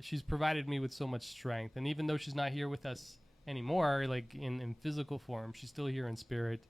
she's provided me with so much strength. And even though she's not here with us anymore, like in physical form, she's still here in spirit.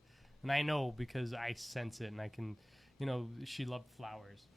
And I know because I sense it, and I can, she loved flowers.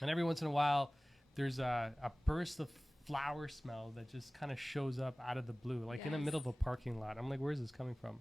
And every once in a while, there's a burst of flower smell that just kind of shows up out of the blue, like in the middle of a parking lot. I'm like, where's this coming from?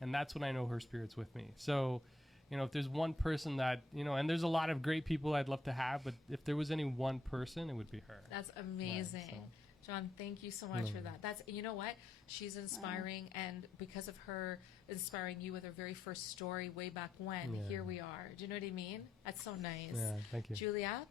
And that's when I know her spirit's with me. So, if there's one person that, and there's a lot of great people I'd love to have, but if there was any one person, it would be her. That's amazing. Right, John, thank you so much for that. That's, you know what? She's inspiring, and because of her inspiring you with her very first story way back when, here we are. Do you know what I mean? That's so nice. Yeah, thank you. Julia,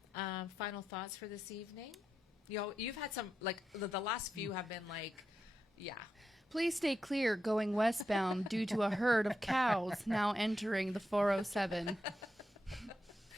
final thoughts for this evening? You've had some, like, the last few have been like, Please stay clear going westbound due to a herd of cows now entering the 407.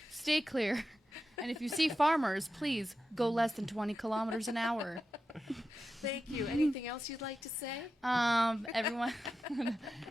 Stay clear. And if you see farmers, please go less than 20 kilometers an hour. Thank you. Anything else you'd like to say? Everyone,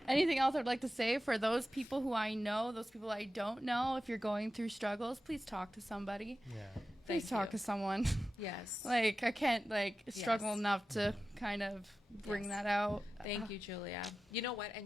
anything else I'd like to say for those people who I know, those people I don't know, if you're going through struggles, please talk to somebody. Yeah. Please talk to someone. Yes. Like, I can't, struggle enough to kind of bring that out. Thank you, Julia. You know what? And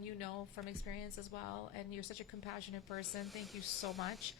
from experience as well, and you're such a compassionate person. Thank you so much.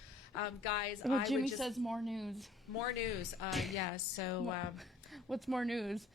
Guys, well, Jimmy says more news. More news. Yes. So, what's more news?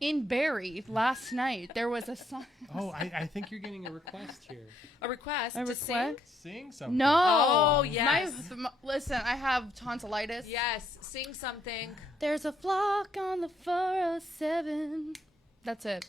In Barrie last night, there was a sign. Oh, I think you're getting a request here. A request a to request? Sing something. No. Oh, yes. Listen, I have tonsillitis. Yes. Sing something. There's a flock on the 407. That's it.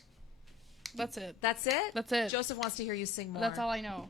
That's it. That's it? That's it. Joseph wants to hear you sing more. That's all I know.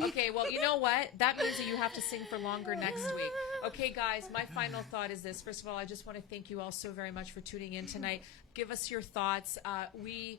Okay, well, you know what? That means that you have to sing for longer next week. Okay, guys, my final thought is this. First of all, I just want to thank you all so very much for tuning in tonight. Give us your thoughts. We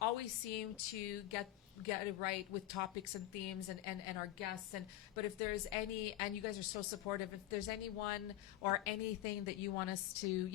always seem to get it right with topics and themes and our guests. But if there's any, and you guys are so supportive, if there's anyone or anything that you want us to,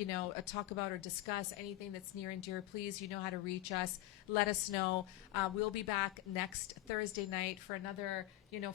talk about or discuss, anything that's near and dear, please, you know how to reach us. Let us know. We'll be back next Thursday night for another,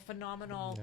phenomenal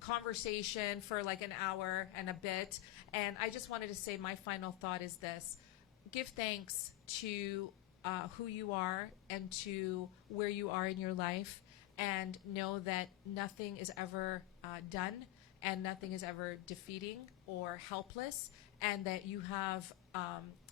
conversation for like an hour and a bit. And I just wanted to say my final thought is this. Give thanks to who you are and to where you are in your life, and know that nothing is ever done and nothing is ever defeating or helpless, and that you have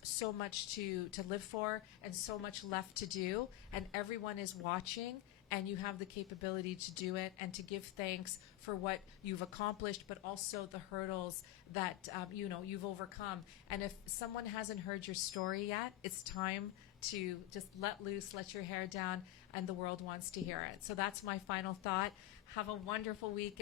so much to live for and so much left to do, and everyone is watching, and you have the capability to do it and to give thanks for what you've accomplished, but also the hurdles that you've overcome. And if someone hasn't heard your story yet, it's time to just let loose, let your hair down, and the world wants to hear it. So that's my final thought. Have a wonderful week,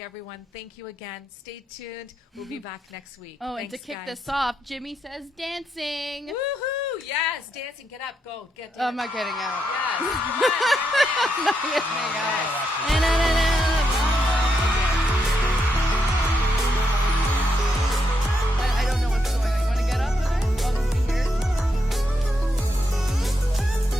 everyone. Thank you again. Stay tuned. We'll be back next week. Oh, Thanks, and to kick guys. this off, Jimmy says dancing. Woohoo! Yes, dancing. Get up. Go. Get Oh, down. I'm not getting out. Yes. I'm not getting out. Na, na, na, na.